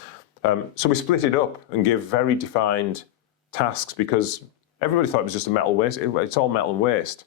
So we split it up and give very defined tasks because everybody thought it was just a metal waste. It's all metal and waste,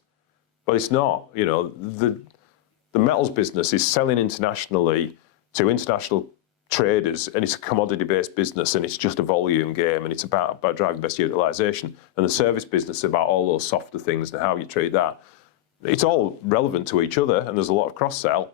but it's not. The metals business is selling internationally to international traders, and it's a commodity-based business, and it's just a volume game, and it's about driving best utilisation. And the service business is about all those softer things and how you treat that. It's all relevant to each other, and there's a lot of cross-sell,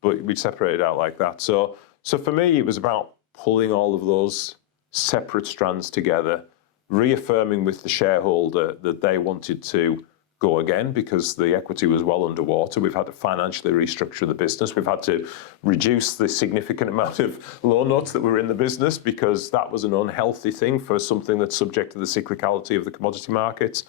but we separate it out like that. So for me, it was about pulling all of those separate strands together, reaffirming with the shareholder that they wanted to go again because the equity was well underwater. We've had to financially restructure the business. We've had to reduce the significant amount of loan notes that were in the business because that was an unhealthy thing for something that's subject to the cyclicality of the commodity markets.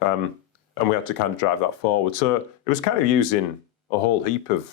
And we had to kind of drive that forward. So it was kind of using a whole heap of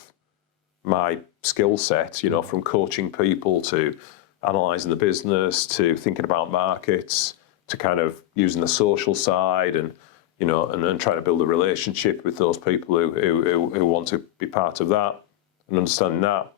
my skill set, from coaching people to analysing the business to thinking about markets to kind of using the social side and and trying to build a relationship with those people who want to be part of that and understanding that.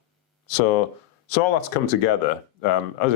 So all that's come together. I've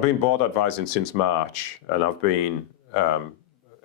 been board advising since March, and I've been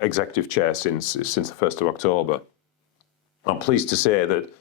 executive chair since the 1st of October. I'm pleased to say that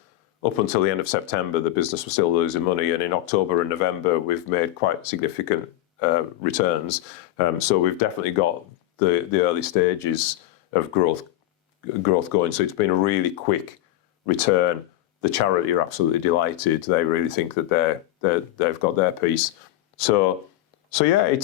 up until the end of September, the business was still losing money, and in October and November, we've made quite significant returns. So we've definitely got the early stages of growth going. So it's been a really quick return. The charity are absolutely delighted. They really think that they've got their piece. So yeah, I'm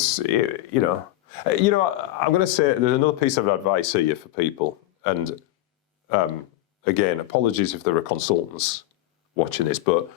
going to say there's another piece of advice here for people. And again, apologies if there are consultants watching this, but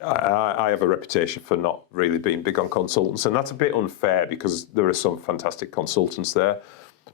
I have a reputation for not really being big on consultants, and that's a bit unfair because there are some fantastic consultants there.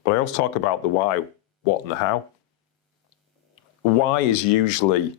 But I always talk about the why, what, and the how. Why is usually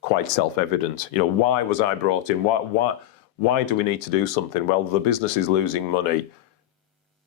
quite self-evident. Why was I brought in? Why do we need to do something? Well, the business is losing money.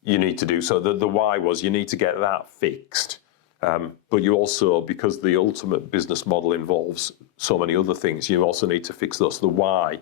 You need to do so. The why was you need to get that fixed. But you also, because the ultimate business model involves so many other things, you also need to fix those. The why.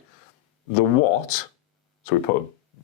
The what, so we put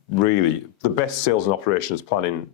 really the best sales and operations planning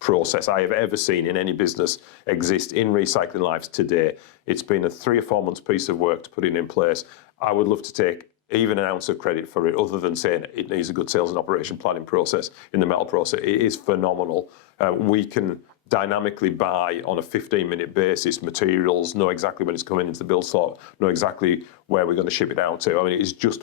process I have ever seen in any business exist in Recycling Lives today. It's been a 3 or 4 months piece of work to put it in place. I would love to take even an ounce of credit for it, other than saying it needs a good sales and operation planning process in the metal process. It is phenomenal. We can dynamically buy on a 15-minute basis materials, know exactly when it's coming into the build slot, know exactly where we're going to ship it out to. I mean, it's just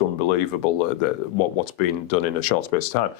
unbelievable what's been done in a short space of time.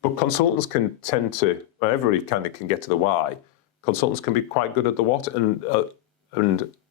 But consultants can tend to, well, everybody kind of can get to the why. Consultants can be quite good at the what, and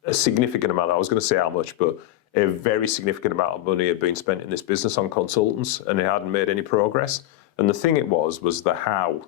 a significant amount, I was going to say how much, but a very significant amount of money had been spent in this business on consultants, and it hadn't made any progress. And the thing it was the how,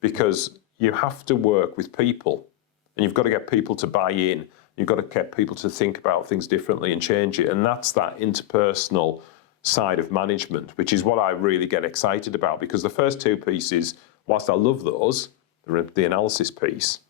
because you have to work with people, and you've got to get people to buy in. You've got to get people to think about things differently and change it. And that's that interpersonal side of management, which is what I really get excited about, because the first two pieces, whilst I love those, the analysis piece,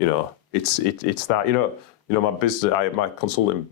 you know, it's that, you know, my business, my consulting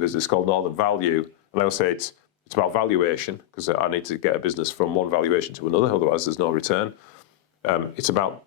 business is called Northern Value, and I will say it's about valuation, because I need to get a business from one valuation to another, otherwise there's no return. It's about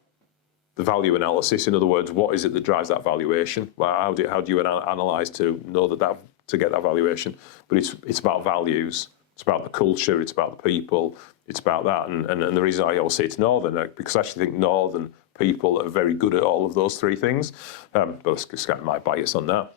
the value analysis. In other words, what is it that drives that valuation? Well, how do you analyse to know that to get that valuation? But it's about values. It's about the culture. It's about the people. It's about that. And the reason I always say it's Northern, because I actually think Northern people are very good at all of those three things. But it's kind of my bias on that.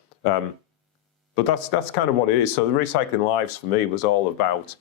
But that's kind of what it is. So the Recycling Lives for me was all about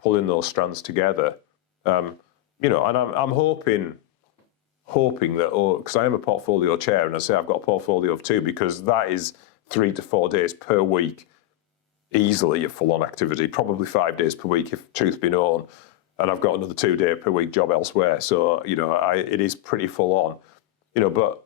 pulling those strands together. You know, and I'm hoping that, because I am a portfolio chair, and I say I've got a portfolio of 2, because that is 3 to 4 days per week, easily a full-on activity, probably 5 days per week, if truth be known. And I've got another 2-day per week job elsewhere. So, you know, it is pretty full-on, you know, but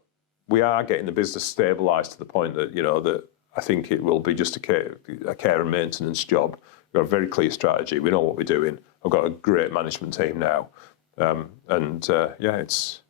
we are getting the business stabilised to the point that, you know, that I think it will be just a care and maintenance job. We've got a very clear strategy. We know what we're doing. I've got a great management team now. It's...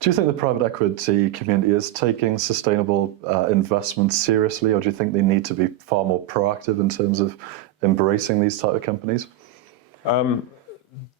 Do you think the private equity community is taking sustainable investment seriously, or do you think they need to be far more proactive in terms of embracing these type of companies?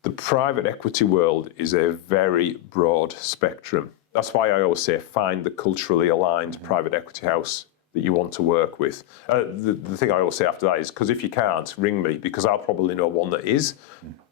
The private equity world is a very broad spectrum. That's why I always say find the culturally aligned private equity house that you want to work with. The thing I always say after that is, because if you can't, ring me, because I'll probably know one that is.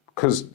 Because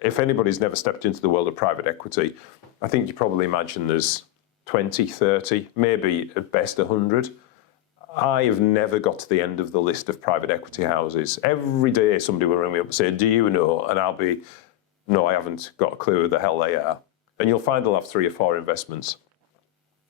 if anybody's never stepped into the world of private equity, I think you probably imagine there's 20, 30, maybe at best 100. I have never got to the end of the list of private equity houses. Every day somebody will ring me up and say, do you know? And I'll be, no, I haven't got a clue who the hell they are. And you'll find they'll have 3 or 4 investments.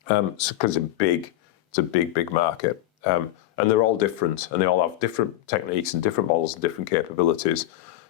Because it's a big market. And they're all different, and they all have different techniques and different models and different capabilities.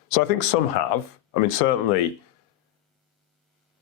So I think some have. I mean, certainly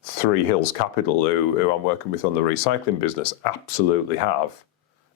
Three Hills Capital, who I'm working with on the recycling business, absolutely have.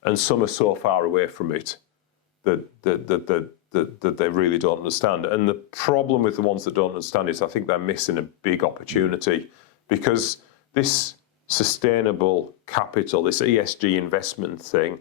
And some are so far away from it that they really don't understand. And the problem with the ones that don't understand is I think they're missing a big opportunity, because this sustainable capital, this ESG investment thing,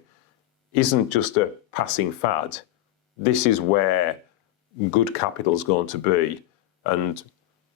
isn't just a passing fad. This is where good capital is going to be. And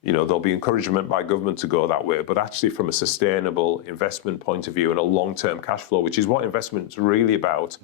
you know, there'll be encouragement by government to go that way, but actually from a sustainable investment point of view and a long-term cash flow, which is what investment's really about,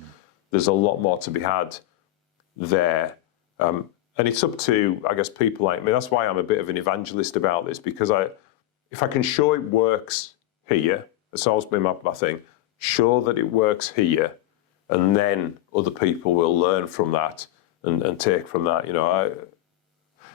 there's a lot more to be had there. And it's up to, I guess, people like me. That's why I'm a bit of an evangelist about this, because if I can show it works here, it's always been my thing, show that it works here, and then other people will learn from that and take from that. You know,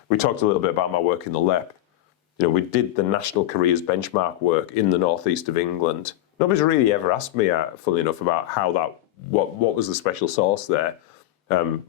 we talked a little bit about my work in the LEP. You know, we did the National Careers Benchmark work in the northeast of England. Nobody's really ever asked me, funnily enough, about how what was the special sauce there,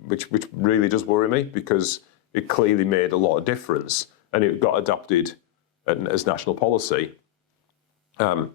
which really does worry me, because it clearly made a lot of difference and it got adopted as national policy. But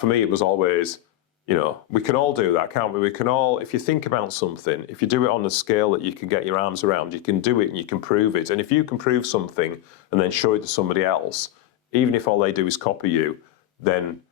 for me, it was always, you know, we can all do that, can't we? We can all, if you think about something, if you do it on a scale that you can get your arms around, you can do it and you can prove it. And if you can prove something and then show it to somebody else, even if all they do is copy you, then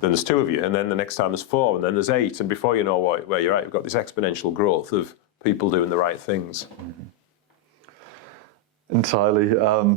there's 2 of you. And then the next time there's 4, and then there's 8. And before you know where you're at, you've got this exponential growth of people doing the right things. Entirely.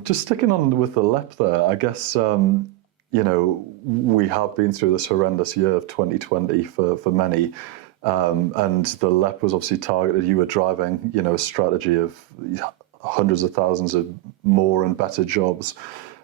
Just sticking on with the LEP there, I guess, you know, we have been through this horrendous year of 2020 for many, and the LEP was obviously targeted. You were driving, you know, a strategy of hundreds of thousands of more and better jobs.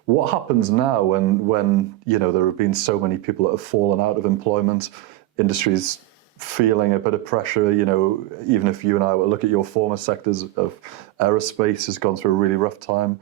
What happens now when there have been so many people that have fallen out of employment, industries feeling a bit of pressure? Even if you and I look at your former sectors of aerospace has gone through a really rough time,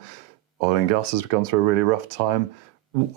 oil and gas has gone through a really rough time.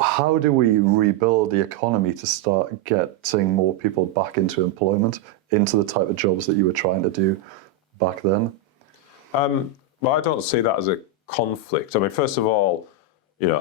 How do we rebuild the economy to start getting more people back into employment, into the type of jobs that you were trying to do back then? Well, I don't see that as a conflict. I mean, first of all,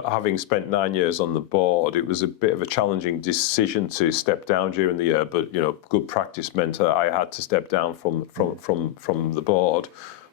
having spent 9 years on the board, it was a bit of a challenging decision to step down during the year. But good practice meant that I had to step down from the board.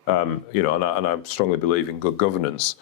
And I strongly believe in good governance.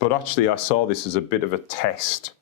But actually, I saw this as a bit of a test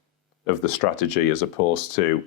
of the strategy as opposed to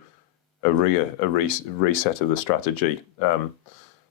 a reset of the strategy.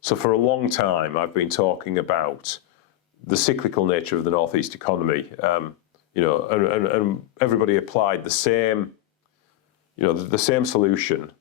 So for a long time, I've been talking about the cyclical nature of the Northeast economy. And everybody applied the same solution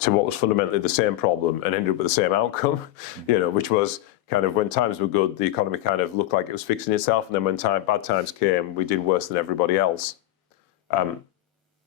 to what was fundamentally the same problem and ended up with the same outcome, which was kind of when times were good, the economy kind of looked like it was fixing itself. And then when bad times came, we did worse than everybody else. And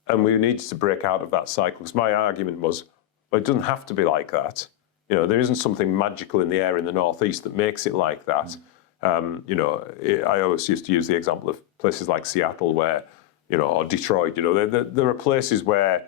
we needed to break out of that cycle, because my argument was, well, it doesn't have to be like that. There isn't something magical in the air in the Northeast that makes it like that. I always used to use the example of places like Seattle or Detroit. There are places where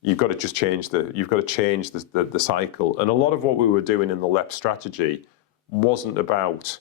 you've got to just change the cycle. And a lot of what we were doing in the LEP strategy wasn't about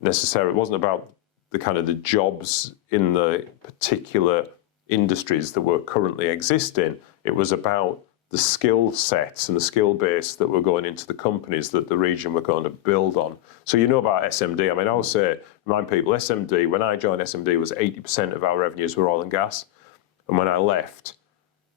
the kind of the jobs in the particular industries that were currently existing. It was about the skill sets and the skill base that were going into the companies that the region were going to build on. So about SMD. I mean, I always remind people, SMD, when I joined SMD, was 80% of our revenues were oil and gas. And when I left,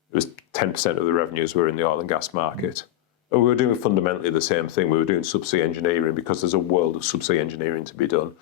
it was 10% of the revenues were in the oil and gas market. And we were doing fundamentally the same thing. We were doing subsea engineering because there's a world of subsea engineering to be done.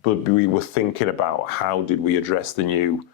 But we were thinking about how did we address the new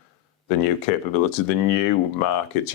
capability, the new markets,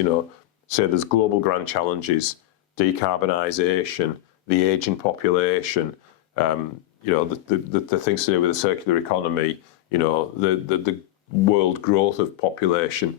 say there's global grand challenges, decarbonisation, the ageing population, the things to do with the circular economy, the world growth of population.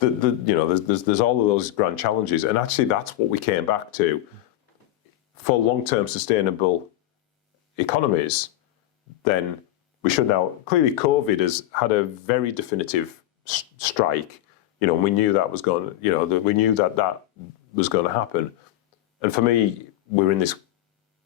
There's all of those grand challenges, and actually that's what we came back to. For long-term sustainable economies, then we should now. Clearly, COVID has had a very definitive strike. We knew that was going. We knew that was going to happen, and for me, we're in this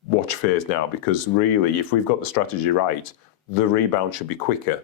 watch phase now, because really, if we've got the strategy right, the rebound should be quicker,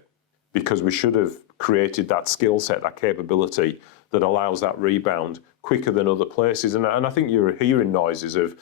because we should have created that skill set, that capability that allows that rebound quicker than other places. And I think you're hearing noises of,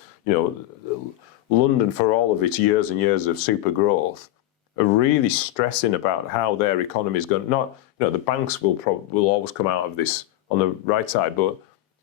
London, for all of its years and years of super growth, are really stressing about how their economy is going. Not, the banks will always come out of this on the right side, but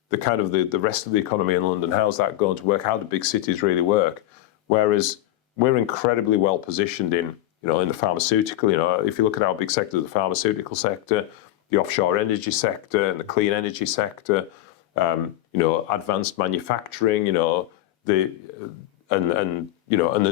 the rest of the economy in London, how's that going to work? How do big cities really work? Whereas we're incredibly well positioned in the pharmaceutical. If you look at our big sectors, the pharmaceutical sector, the offshore energy sector, and the clean energy sector, advanced manufacturing, and the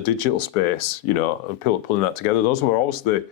digital space, and pulling that together. Those were always the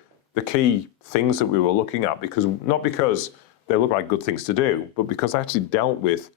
key things that we were looking at, not because they look like good things to do, but because they actually dealt with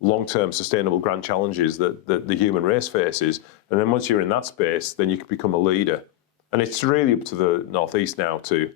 long-term sustainable grand challenges that the human race faces. And then once you're in that space, then you can become a leader. And it's really up to the Northeast now to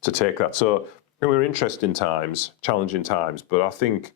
take that. So we're interesting times, challenging times, but I think,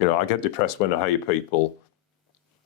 I get depressed when I hear people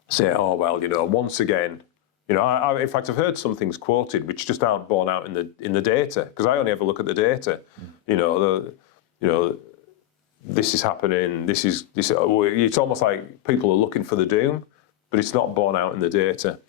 say, oh, well, once again, in fact, I've heard some things quoted which just aren't borne out in the data, because I only ever look at the data. This is happening, this. It's almost like people are looking for the doom, but it's not borne out in the data.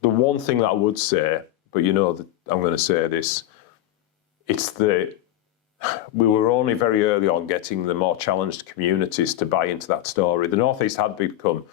The one thing that I would say, but that I'm going to say this, it's that we were only very early on getting the more challenged communities to buy into that story. The Northeast had become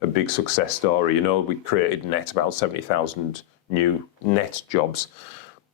a big success story. We created net about 70,000 new net jobs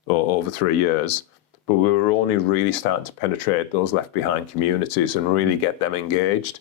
over 3 years, but we were only really starting to penetrate those left behind communities and really get them engaged.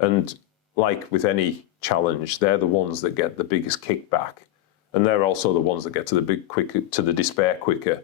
And like with any challenge, they're the ones that get the biggest kickback. And they're also the ones that get to the despair quicker.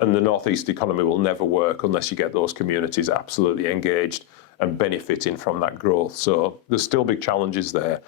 And the Northeast economy will never work unless you get those communities absolutely engaged and benefiting from that growth. So there's still big challenges there.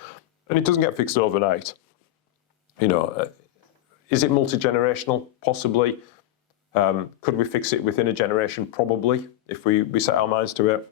And it doesn't get fixed overnight. Is it multi-generational? Possibly. Could we fix it within a generation? Probably, if we set our minds to it.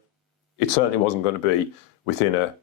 It certainly wasn't going to be within a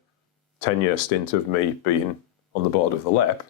10-year stint of me being on the board of the LEP,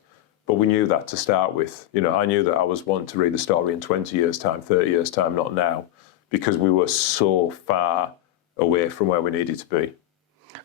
but we knew that to start with. I knew that I was wanting to read the story in 20 years' time, 30 years' time, not now, because we were so far away from where we needed to be.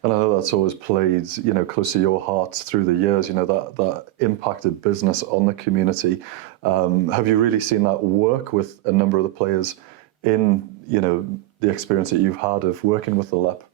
And I know that's always played, close to your heart through the years, that impacted business on the community. Have you really seen that work with a number of the players in, the experience that you've had of working with the LEP?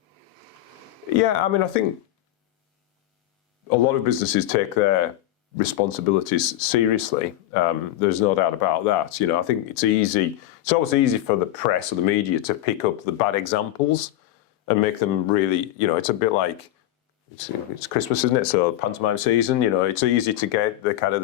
Yeah, I think a lot of businesses take their responsibilities seriously. There's no doubt about that. I think it's always easy for the press or the media to pick up the bad examples and make them really, it's a bit like, it's Christmas, isn't it? So pantomime season, it's easy to get the kind of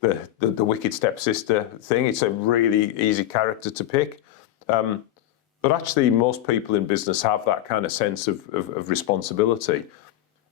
the wicked stepsister thing. It's a really easy character to pick. But actually, most people in business have that kind of sense of responsibility.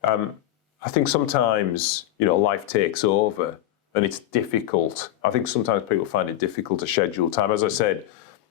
I think sometimes, life takes over and it's difficult. I think sometimes people find it difficult to schedule time. As I said,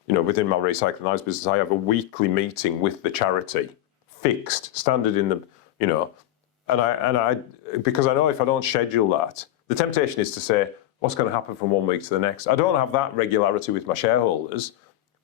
within my Recycling Lives business, I have a weekly meeting with the charity, fixed, standard in the, and I because I know if I don't schedule that, the temptation is to say, what's going to happen from one week to the next? I don't have that regularity with my shareholders,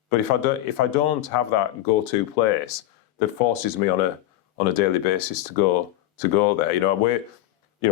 but if I don't have that go-to place that forces me on a daily basis to go there,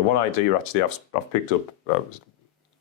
one idea actually I've picked up,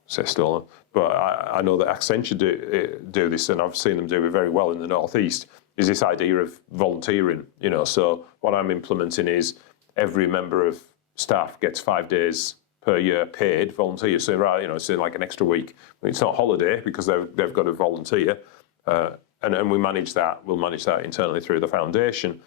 say stolen, but I know that Accenture do this, and I've seen them do it very well in the Northeast, is this idea of volunteering. So what I'm implementing is every member of staff gets 5 days per year paid volunteer. So it's like an extra week. It's not holiday because they've got to volunteer, and we manage that. We'll manage that internally through the foundation,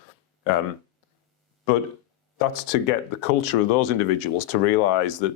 but that's to get the culture of those individuals to realise that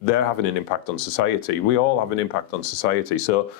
they're having an impact on society. We all have an impact on society. So,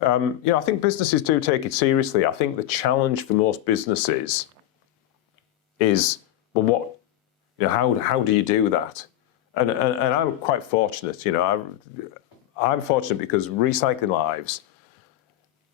I think businesses do take it seriously. I think the challenge for most businesses is, well, how do you do that? And I'm quite fortunate. I'm fortunate because Recycling Lives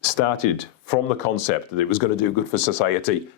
started from the concept that it was going to do good for society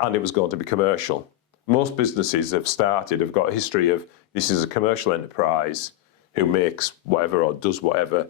and it was going to be commercial. Most businesses have got a history of, this is a commercial enterprise who makes whatever or does whatever,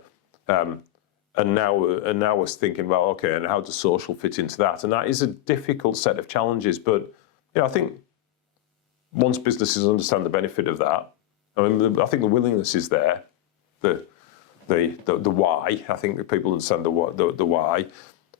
and now we're thinking, well, okay, and how does social fit into that? And that is a difficult set of challenges. But I think once businesses understand the benefit of that, I think the willingness is there, the why. I think that people understand the why.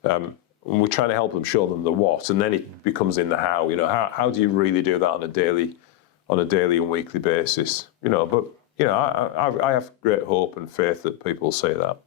And we're trying to help them, show them the what, and then it becomes in the how. How do you really do that on a daily and weekly basis? But I have great hope and faith that people say that.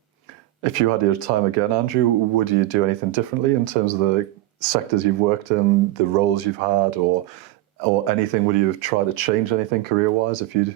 If you had your time again, Andrew, would you do anything differently in terms of the sectors you've worked in, the roles you've had, or anything? Would you have tried to change anything career-wise if you?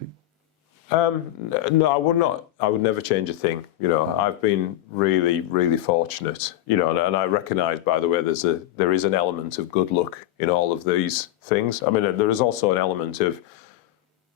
No, I would not. I would never change a thing. I've been really, really fortunate. And I recognise, by the way, there is an element of good luck in all of these things. There is also an element of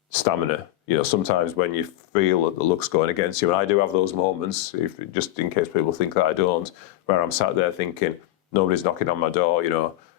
stamina. Sometimes when you feel that the luck's going against you, and I do have those moments, just in case people think that I don't, where I'm sat there thinking nobody's knocking on my door.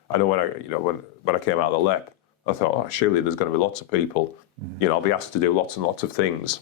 I know when I came out of the LEP, I thought, surely there's going to be lots of people. I'll be asked to do lots and lots of things.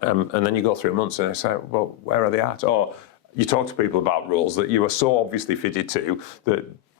And then you go through months and I say, well, where are they at? Or you talk to people about roles that you are so obviously fitted to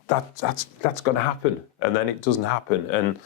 that's going to happen, and then it doesn't happen. And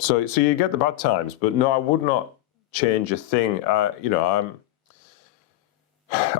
so you get the bad times, but no, I would not change a thing. I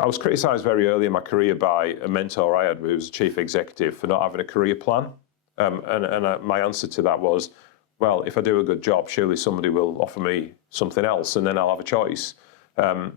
was criticised very early in my career by a mentor I had, who was a chief executive, for not having a career plan. And my answer to that was, well, if I do a good job, surely somebody will offer me something else, and then I'll have a choice. And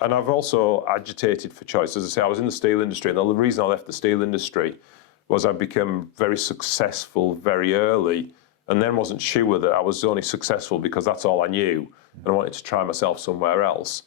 I've also agitated for choice. As I say, I was in the steel industry, and the reason I left the steel industry was I became very successful very early, and then wasn't sure that I was only successful because that's all I knew, and I wanted to try myself somewhere else.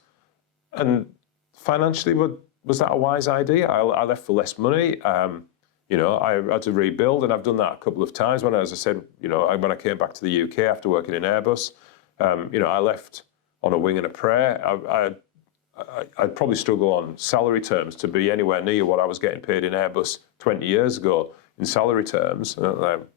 And financially, was that a wise idea? I left for less money. I had to rebuild, and I've done that a couple of times. When, as I said, when I came back to the UK after working in Airbus, I left on a wing and a prayer. I'd probably struggle on salary terms to be anywhere near what I was getting paid in Airbus 20 years ago in salary terms. I'm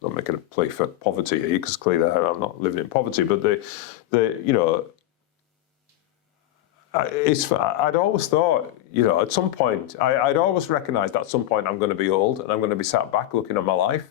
not making a plea for poverty here, because clearly I'm not living in poverty. But I'd always thought, at some point, I'd always recognised at some point I'm going to be old and I'm going to be sat back looking at my life.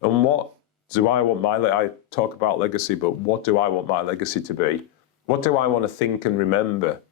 And what do I want I talk about legacy, but what do I want my legacy to be? What do I want to think and remember?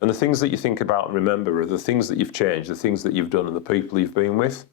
And the things that you think about and remember are the things that you've changed, the things that you've done, and the people you've been with.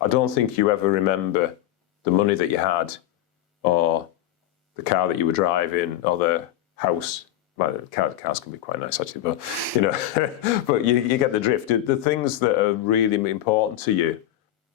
I don't think you ever remember the money that you had, or the car that you were driving, or the house. Cars can be quite nice, actually, but but you get the drift. The things that are really important to you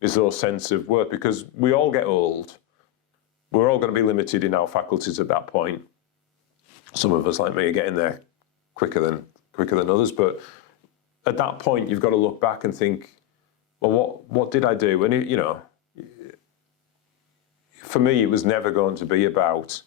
is those sense of worth, because we all get old. We're all going to be limited in our faculties at that point. Some of us, like me, are getting there quicker than others. But at that point, you've got to look back and think, well, what did I do? And for me, it was never going to be about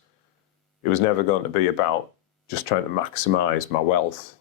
just trying to maximise my wealth.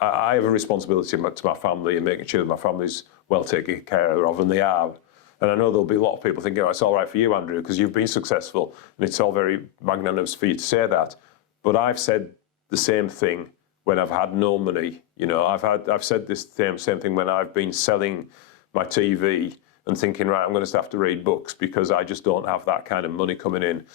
I have a responsibility to my family and making sure that my family's well taken care of, and they are. And I know there'll be a lot of people thinking, it's all right for you, Andrew, because you've been successful, and it's all very magnanimous for you to say that. But I've said the same thing when I've had no money. I've said this same thing when I've been selling my TV and thinking, right, I'm going to have to read books because I just don't have that kind of money coming in.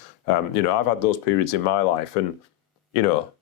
I've had those periods in my life, and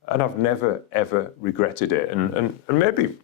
I've never, ever regretted it. And maybe,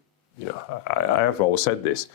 I have always said this.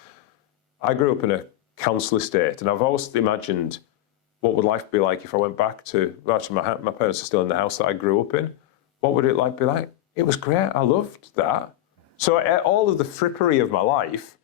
I grew up in a council estate, and I've always imagined what would life be like if I went back to, actually my parents are still in the house that I grew up in. What would it be like? It was great. I loved that. So all of the frippery of my life,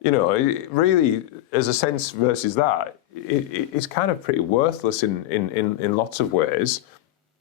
it really, as a sense versus that, it's kind of pretty worthless in lots of ways.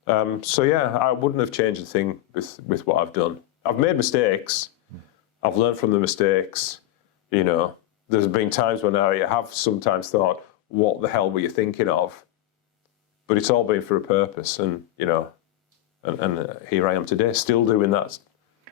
I wouldn't have changed a thing with what I've done. I've made mistakes. I've learned from the mistakes. There's been times when I have sometimes thought, what the hell were you thinking of? But it's all been for a purpose, and here I am today, still doing that.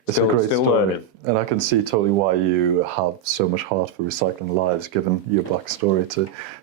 It's a great story, learning. And I can see totally why you have so much heart for recycling lives, given your backstory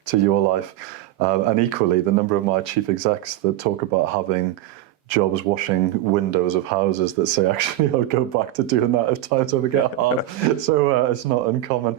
to your life. And equally, the number of my chief execs that talk about having jobs washing windows of houses that say, actually, I'll go back to doing that if times ever get hard. So it's not uncommon.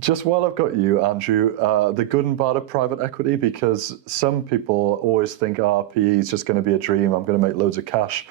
Just while I've got you, Andrew, the good and bad of private equity, because some people always think, PE is just going to be a dream, I'm going to make loads of cash.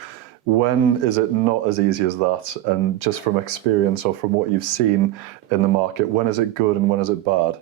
When is it not as easy as that? And just from experience or from what you've seen in the market, when is it good and when is it bad?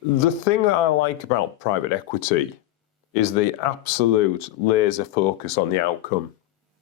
The thing that I like about private equity is the absolute laser focus on the outcome.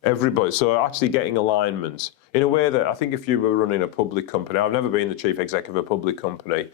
Everybody, so actually getting alignment in a way that I think if you were running a public company, I've never been the chief executive of a public company,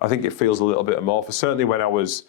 I think it feels a little bit amorphous. Certainly when I was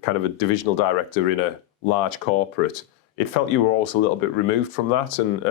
kind of a divisional director in a large corporate, it felt you were also a little bit removed from that, and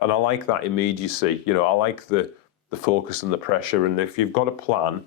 I like that immediacy. I like the focus and the pressure, and if you've got a plan,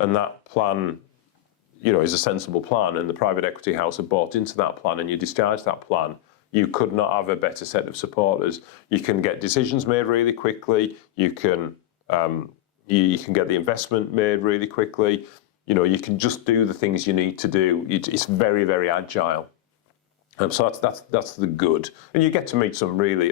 and that plan, is a sensible plan, and the private equity house have bought into that plan, and you discharge that plan, you could not have a better set of supporters. You can get decisions made really quickly. You can get the investment made really quickly. You can just do the things you need to do. It's very, very agile. So that's the good. And you get to meet some really,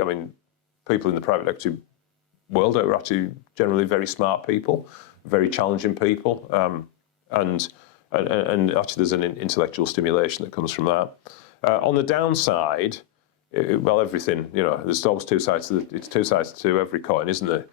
people in the private equity world that are actually generally very smart people, very challenging people, and actually there's an intellectual stimulation that comes from that. On the downside, everything, there's always two sides to every coin, isn't there?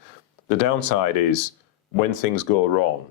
The downside is when things go wrong,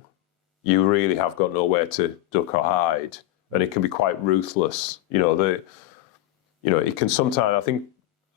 you really have got nowhere to duck or hide, and it can be quite ruthless. It can sometimes, I think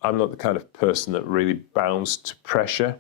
I'm not the kind of person that really bounds to pressure,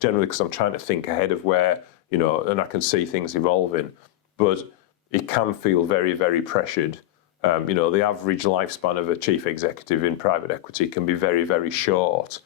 generally because I'm trying to think ahead of where, and I can see things evolving, but it can feel very, very pressured. The average lifespan of a chief executive in private equity can be very, very short.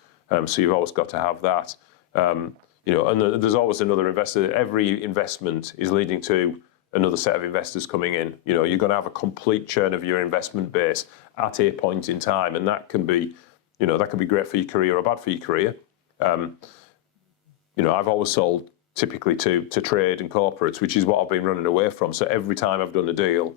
So you've always got to have that. And there's always another investor. Every investment is leading to another set of investors coming in. You're going to have a complete churn of your investment base at a point in time, and that can be, great for your career or bad for your career. I've always sold typically to trade and corporates, which is what I've been running away from. So every time I've done a deal,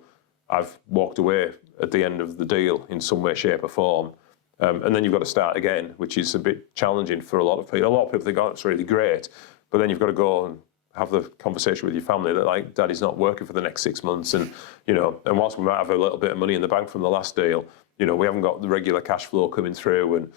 I've walked away at the end of the deal in some way, shape, or form. And then you've got to start again, which is a bit challenging for a lot of people. A lot of people think, oh, it's really great. But then you've got to go and have the conversation with your family that, like, Daddy's not working for the next 6 months. And, and whilst we might have a little bit of money in the bank from the last deal, we haven't got the regular cash flow coming through, and,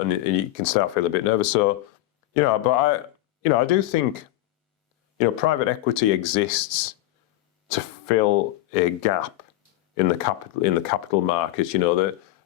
and you can start feeling a bit nervous. So, but I do think, private equity exists to fill a gap in the capital markets.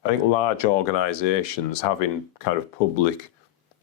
I think large organisations having kind of public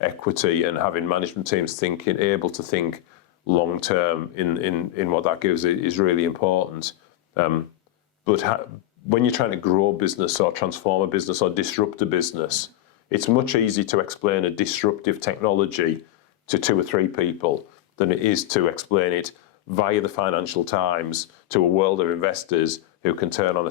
equity and having management teams able to think long term in what that gives is really important. But when you're trying to grow a business or transform a business or disrupt a business, it's much easier to explain a disruptive technology to 2 or 3 people than it is to explain it via the Financial Times to a world of investors who can turn on a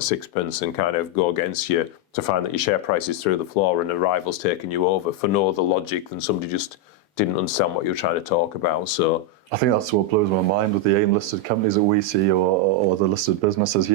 sixpence and kind of go against you to find that your share price is through the floor and a rival's taking you over for no other logic than somebody just didn't understand what you were trying to talk about. So I think that's what blows my mind with the AIM-listed companies that we see or the listed businesses.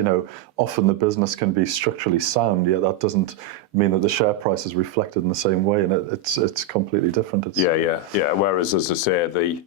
Often the business can be structurally sound, yet that doesn't mean that the share price is reflected in the same way, and it's completely different. Yeah. Whereas, as I say, the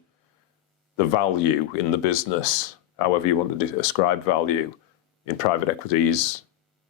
value in the business, however you want to ascribe value, in private equity is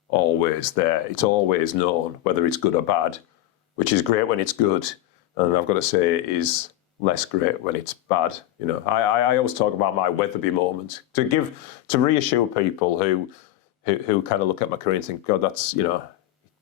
always there. It's always known, whether it's good or bad, which is great when it's good, and I've got to say it is less great when it's bad. I always talk about my Weatherby moment to reassure people who kind of look at my career and think, God, that's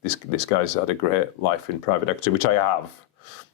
this guy's had a great life in private equity, which I have.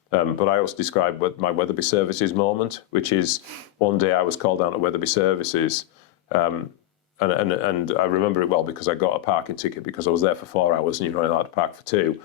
But I also describe my Weatherby Services moment, which is one day I was called down to Weatherby Services. And I remember it well because I got a parking ticket because I was there for 4 hours and you're only allowed to park for 2.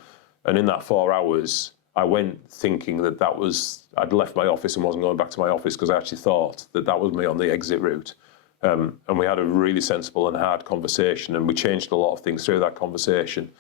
And in that 4 hours, I went thinking I'd left my office and wasn't going back to my office because I actually thought that was me on the exit route. And we had a really sensible and hard conversation, and we changed a lot of things through that conversation.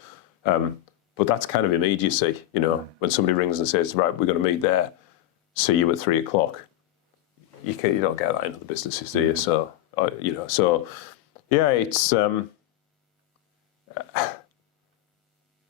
But that's kind of immediacy, when somebody rings and says, right, we're going to meet there, see you at 3 o'clock. You don't get that in other businesses, do you? So, yeah, it's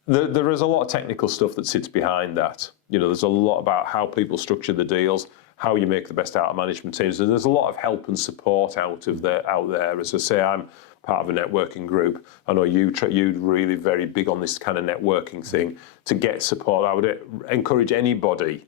there is a lot of technical stuff that sits behind that. There's a lot about how people structure the deals, how you make the best out of management teams. And there's a lot of help and support out there. As I say, I'm part of a networking group. I know you're really very big on this kind of networking thing to get support. I would encourage anybody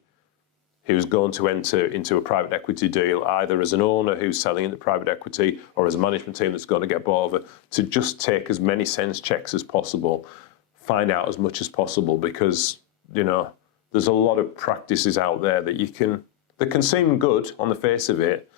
who's going to enter into a private equity deal, either as an owner who's selling into private equity or as a management team that's going to get bought over, to just take as many sense checks as possible, find out as much as possible, because, there's a lot of practices out there that can seem good on the face of it,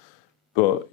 but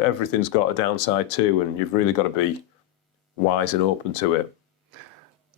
everything's got a downside too, and you've really got to be wise and open to it.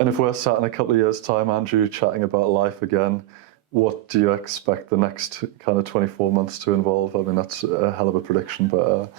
And if we're sat in a couple of years' time, Andrew, chatting about life again, what do you expect the next kind of 24 months to involve? I mean, that's a hell of a prediction, but...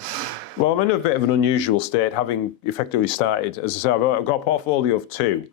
Well, I'm in a bit of an unusual state, having effectively started, as I say, I've got a portfolio of 2,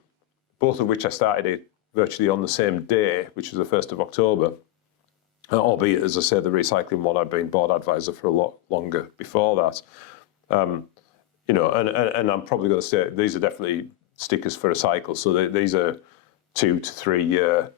both of which I started virtually on the same day, which was the 1st of October. Albeit, as I said, the recycling one, I'd been board advisor for a lot longer before that. And I'm probably going to say these are definitely stickers for a cycle. So these are 2 to 3 year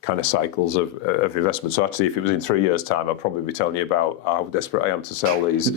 kind of cycles of investment. So actually, if it was in 3 years' time, I'd probably be telling you about how desperate I am to sell these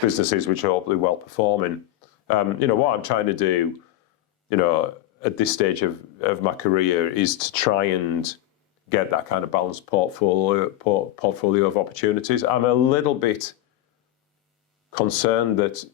businesses, which are hopefully well performing. What I'm trying to do, at this stage of my career is to try and get that kind of balanced portfolio of opportunities. I'm a little bit concerned that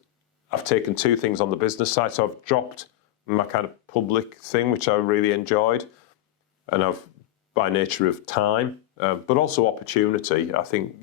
I've taken 2 things on the business side. So I've dropped my kind of public thing, which I really enjoyed, and I've, by nature of time, but also opportunity. I think,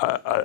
I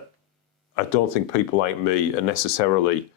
don't think people like me are necessarily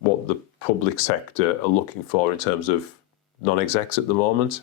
what the public sector are looking for in terms of non-execs at the moment.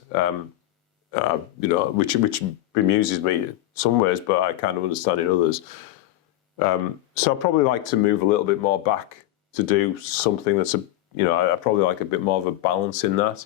which bemuses me in some ways, but I kind of understand in others. So I'd probably like to move a little bit more back to do something that's I probably like a bit more of a balance in that.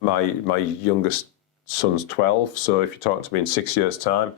My youngest son's 12, so if you're talking to me in 6 years' time,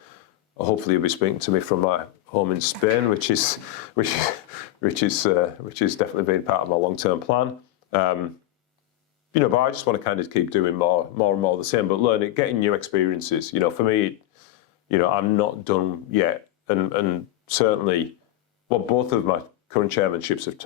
hopefully you'll be speaking to me from my home in Spain, which is definitely been part of my long-term plan. But I just want to kind of keep doing more and more of the same, but learning, getting new experiences. For me, I'm not done yet, and certainly what both of my current chairmanships have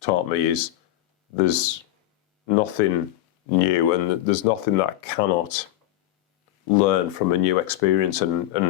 taught me is there's nothing new, and there's nothing that I cannot learn from a new experience. And I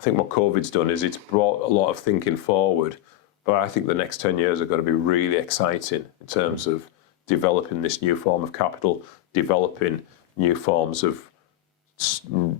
think what COVID's done is it's brought a lot of thinking forward, but I think the next 10 years are going to be really exciting in terms of developing this new form of capital, developing new forms of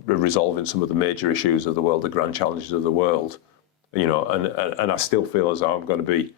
resolving some of the major issues of the world, the grand challenges of the world. And I still feel as though I'm going to be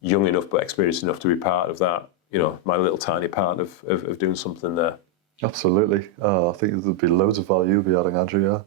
young enough but experienced enough to be part of that, my little tiny part of doing something there. Absolutely. I think there'll be loads of value you'll be adding, Andrew. Yeah.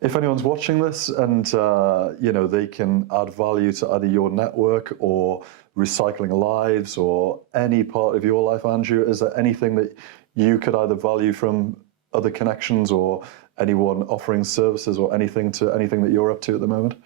If anyone's watching this and, they can add value to either your network or Recycling Lives or any part of your life, Andrew, is there anything that you could either value from other connections or anyone offering services or anything that you're up to at the moment?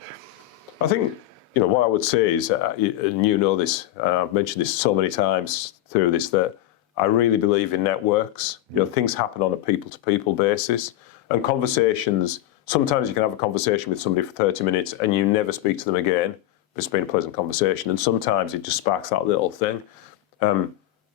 I think, what I would say is, and this, I've mentioned this so many times through this, that I really believe in networks. Things happen on a people-to-people basis, and conversations. Sometimes you can have a conversation with somebody for 30 minutes and you never speak to them again. It's been a pleasant conversation, and sometimes it just sparks that little thing.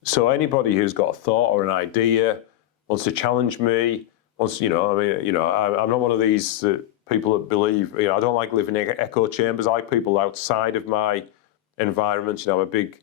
So anybody who's got a thought or an idea wants to challenge me. I'm not one of these people that believe. I don't like living in echo chambers. I like people outside of my environment. I'm a big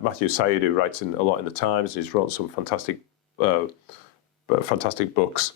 Matthew Syed, who writes a lot in the Times. He's wrote some fantastic books.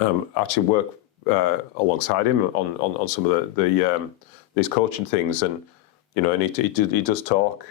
Actually work alongside him on some of these coaching things, and he does talk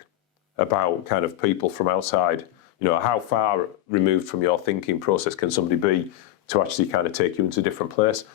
about kind of people from outside. How far removed from your thinking process can somebody be to actually kind of take you into a different place?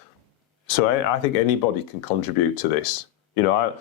So I think anybody can contribute to this. I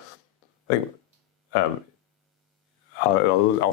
think I'll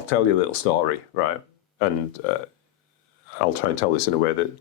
tell you a little story, right? And I'll try and tell this in a way that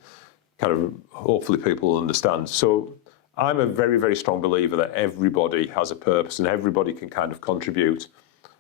kind of hopefully people will understand. So I'm a very, very strong believer that everybody has a purpose and everybody can kind of contribute.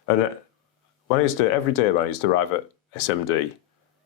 And every day when I used to arrive at SMD,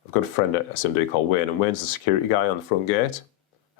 I've got a friend at SMD called Wayne, and Wayne's the security guy on the front gate.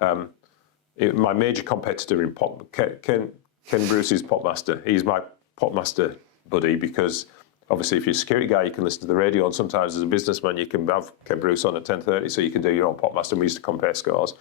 My major competitor in Ken Bruce is Popmaster. He's my Popmaster buddy because obviously if you're a security guy, you can listen to the radio, and sometimes as a businessman, you can have Ken Bruce on at 10:30, so you can do your own Popmaster, and we used to compare scores.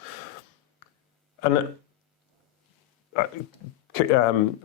And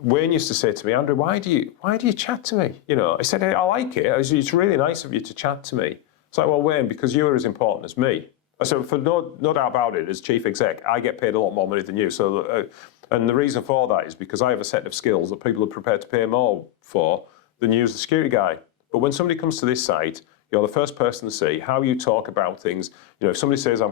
Wayne used to say to me, Andrew, why do you chat to me? I said, I like it. It's really nice of you to chat to me. It's like, well, Wayne, because you're as important as me. I said, for no doubt about it, as chief exec, I get paid a lot more money than you. So, and the reason for that is because I have a set of skills that people are prepared to pay more for than you as the security guy. But when somebody comes to this site, you're the first person to see how you talk about things. If somebody says, I'm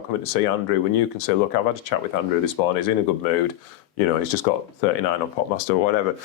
coming to see Andrew, when you can say, look, I've had a chat with Andrew this morning, he's in a good mood, he's just got 39 on Popmaster or whatever,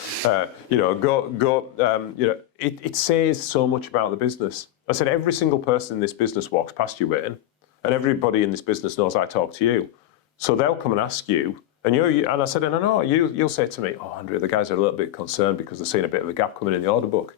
it says so much about the business. I said, every single person in this business walks past you, Wayne, and everybody in this business knows I talk to you. So they'll come and ask you, and I said, and I know, you'll say to me, oh, Andrew, the guys are a little bit concerned because they're seeing a bit of a gap coming in the order book.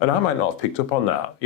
And I might not have picked up on that,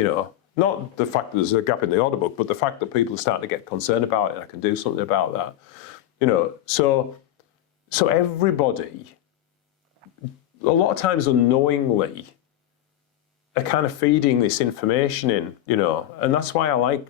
Not the fact that there's a gap in the order book, but the fact that people are starting to get concerned about it, and I can do something about that. So everybody, a lot of times unknowingly, are kind of feeding this information in, and that's why I like,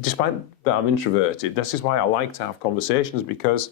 despite that I'm introverted, this is why I like to have conversations, because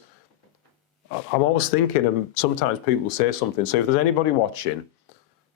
I'm always thinking, and sometimes people will say something. So if there's anybody watching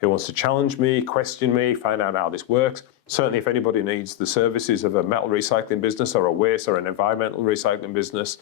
who wants to challenge me, question me, find out how this works, certainly if anybody needs the services of a metal recycling business or a waste or an environmental recycling business,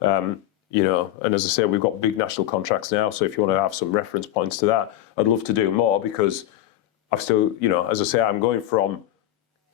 and as I say, we've got big national contracts now, so if you want to have some reference points to that, I'd love to do more, because I've still, as I say, I'm going from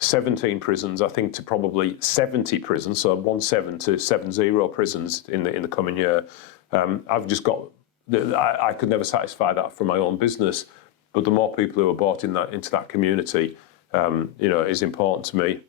17 prisons, I think, to probably 70 prisons, so 17 to 70 prisons in the coming year. I've just got, I could never satisfy that from my own business, but the more people who are bought into that community, is important to me.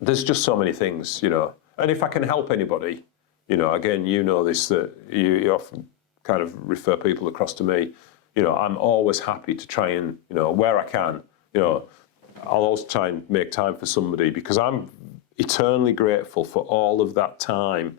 There's just so many things, and if I can help anybody, again, this, that you often kind of refer people across to me, I'm always happy to try and, where I can, I'll always try and make time for somebody, because I'm eternally grateful for all of that time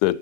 that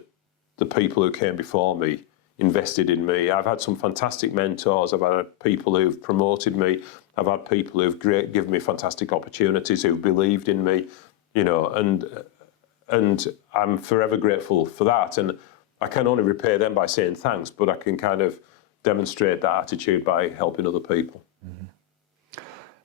the people who came before me invested in me. I've had some fantastic mentors. I've had people who've promoted me. I've had people who've given me fantastic opportunities, who've believed in me, and I'm forever grateful for that. And I can only repay them by saying thanks, but I can kind of demonstrate that attitude by helping other people. Mm-hmm.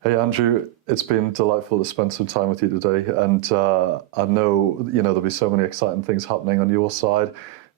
Hey, Andrew, it's been delightful to spend some time with you today. And I know, there'll be so many exciting things happening on your side.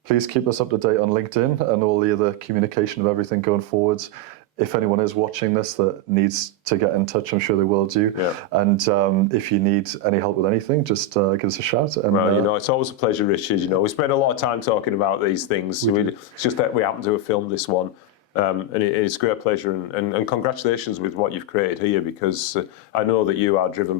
Please keep us up to date on LinkedIn and all the other communication of everything going forwards. If anyone is watching this that needs to get in touch, I'm sure they will do. Yeah. And if you need any help with anything, just give us a shout. And, well, it's always a pleasure, Richard. We spend a lot of time talking about these things. It's just that we happen to have filmed this one. And it's a great pleasure, and congratulations with what you've created here, because I know that you are driven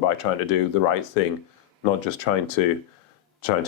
by trying to do the right thing, not just trying to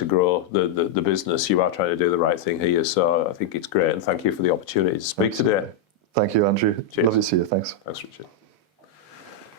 grow the business. You are trying to do the right thing here, so I think it's great, and thank you for the opportunity to speak today. Thank you, Andrew. Cheers. Lovely to see you. Thanks. Thanks, Richard.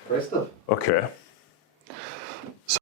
Great stuff. Okay.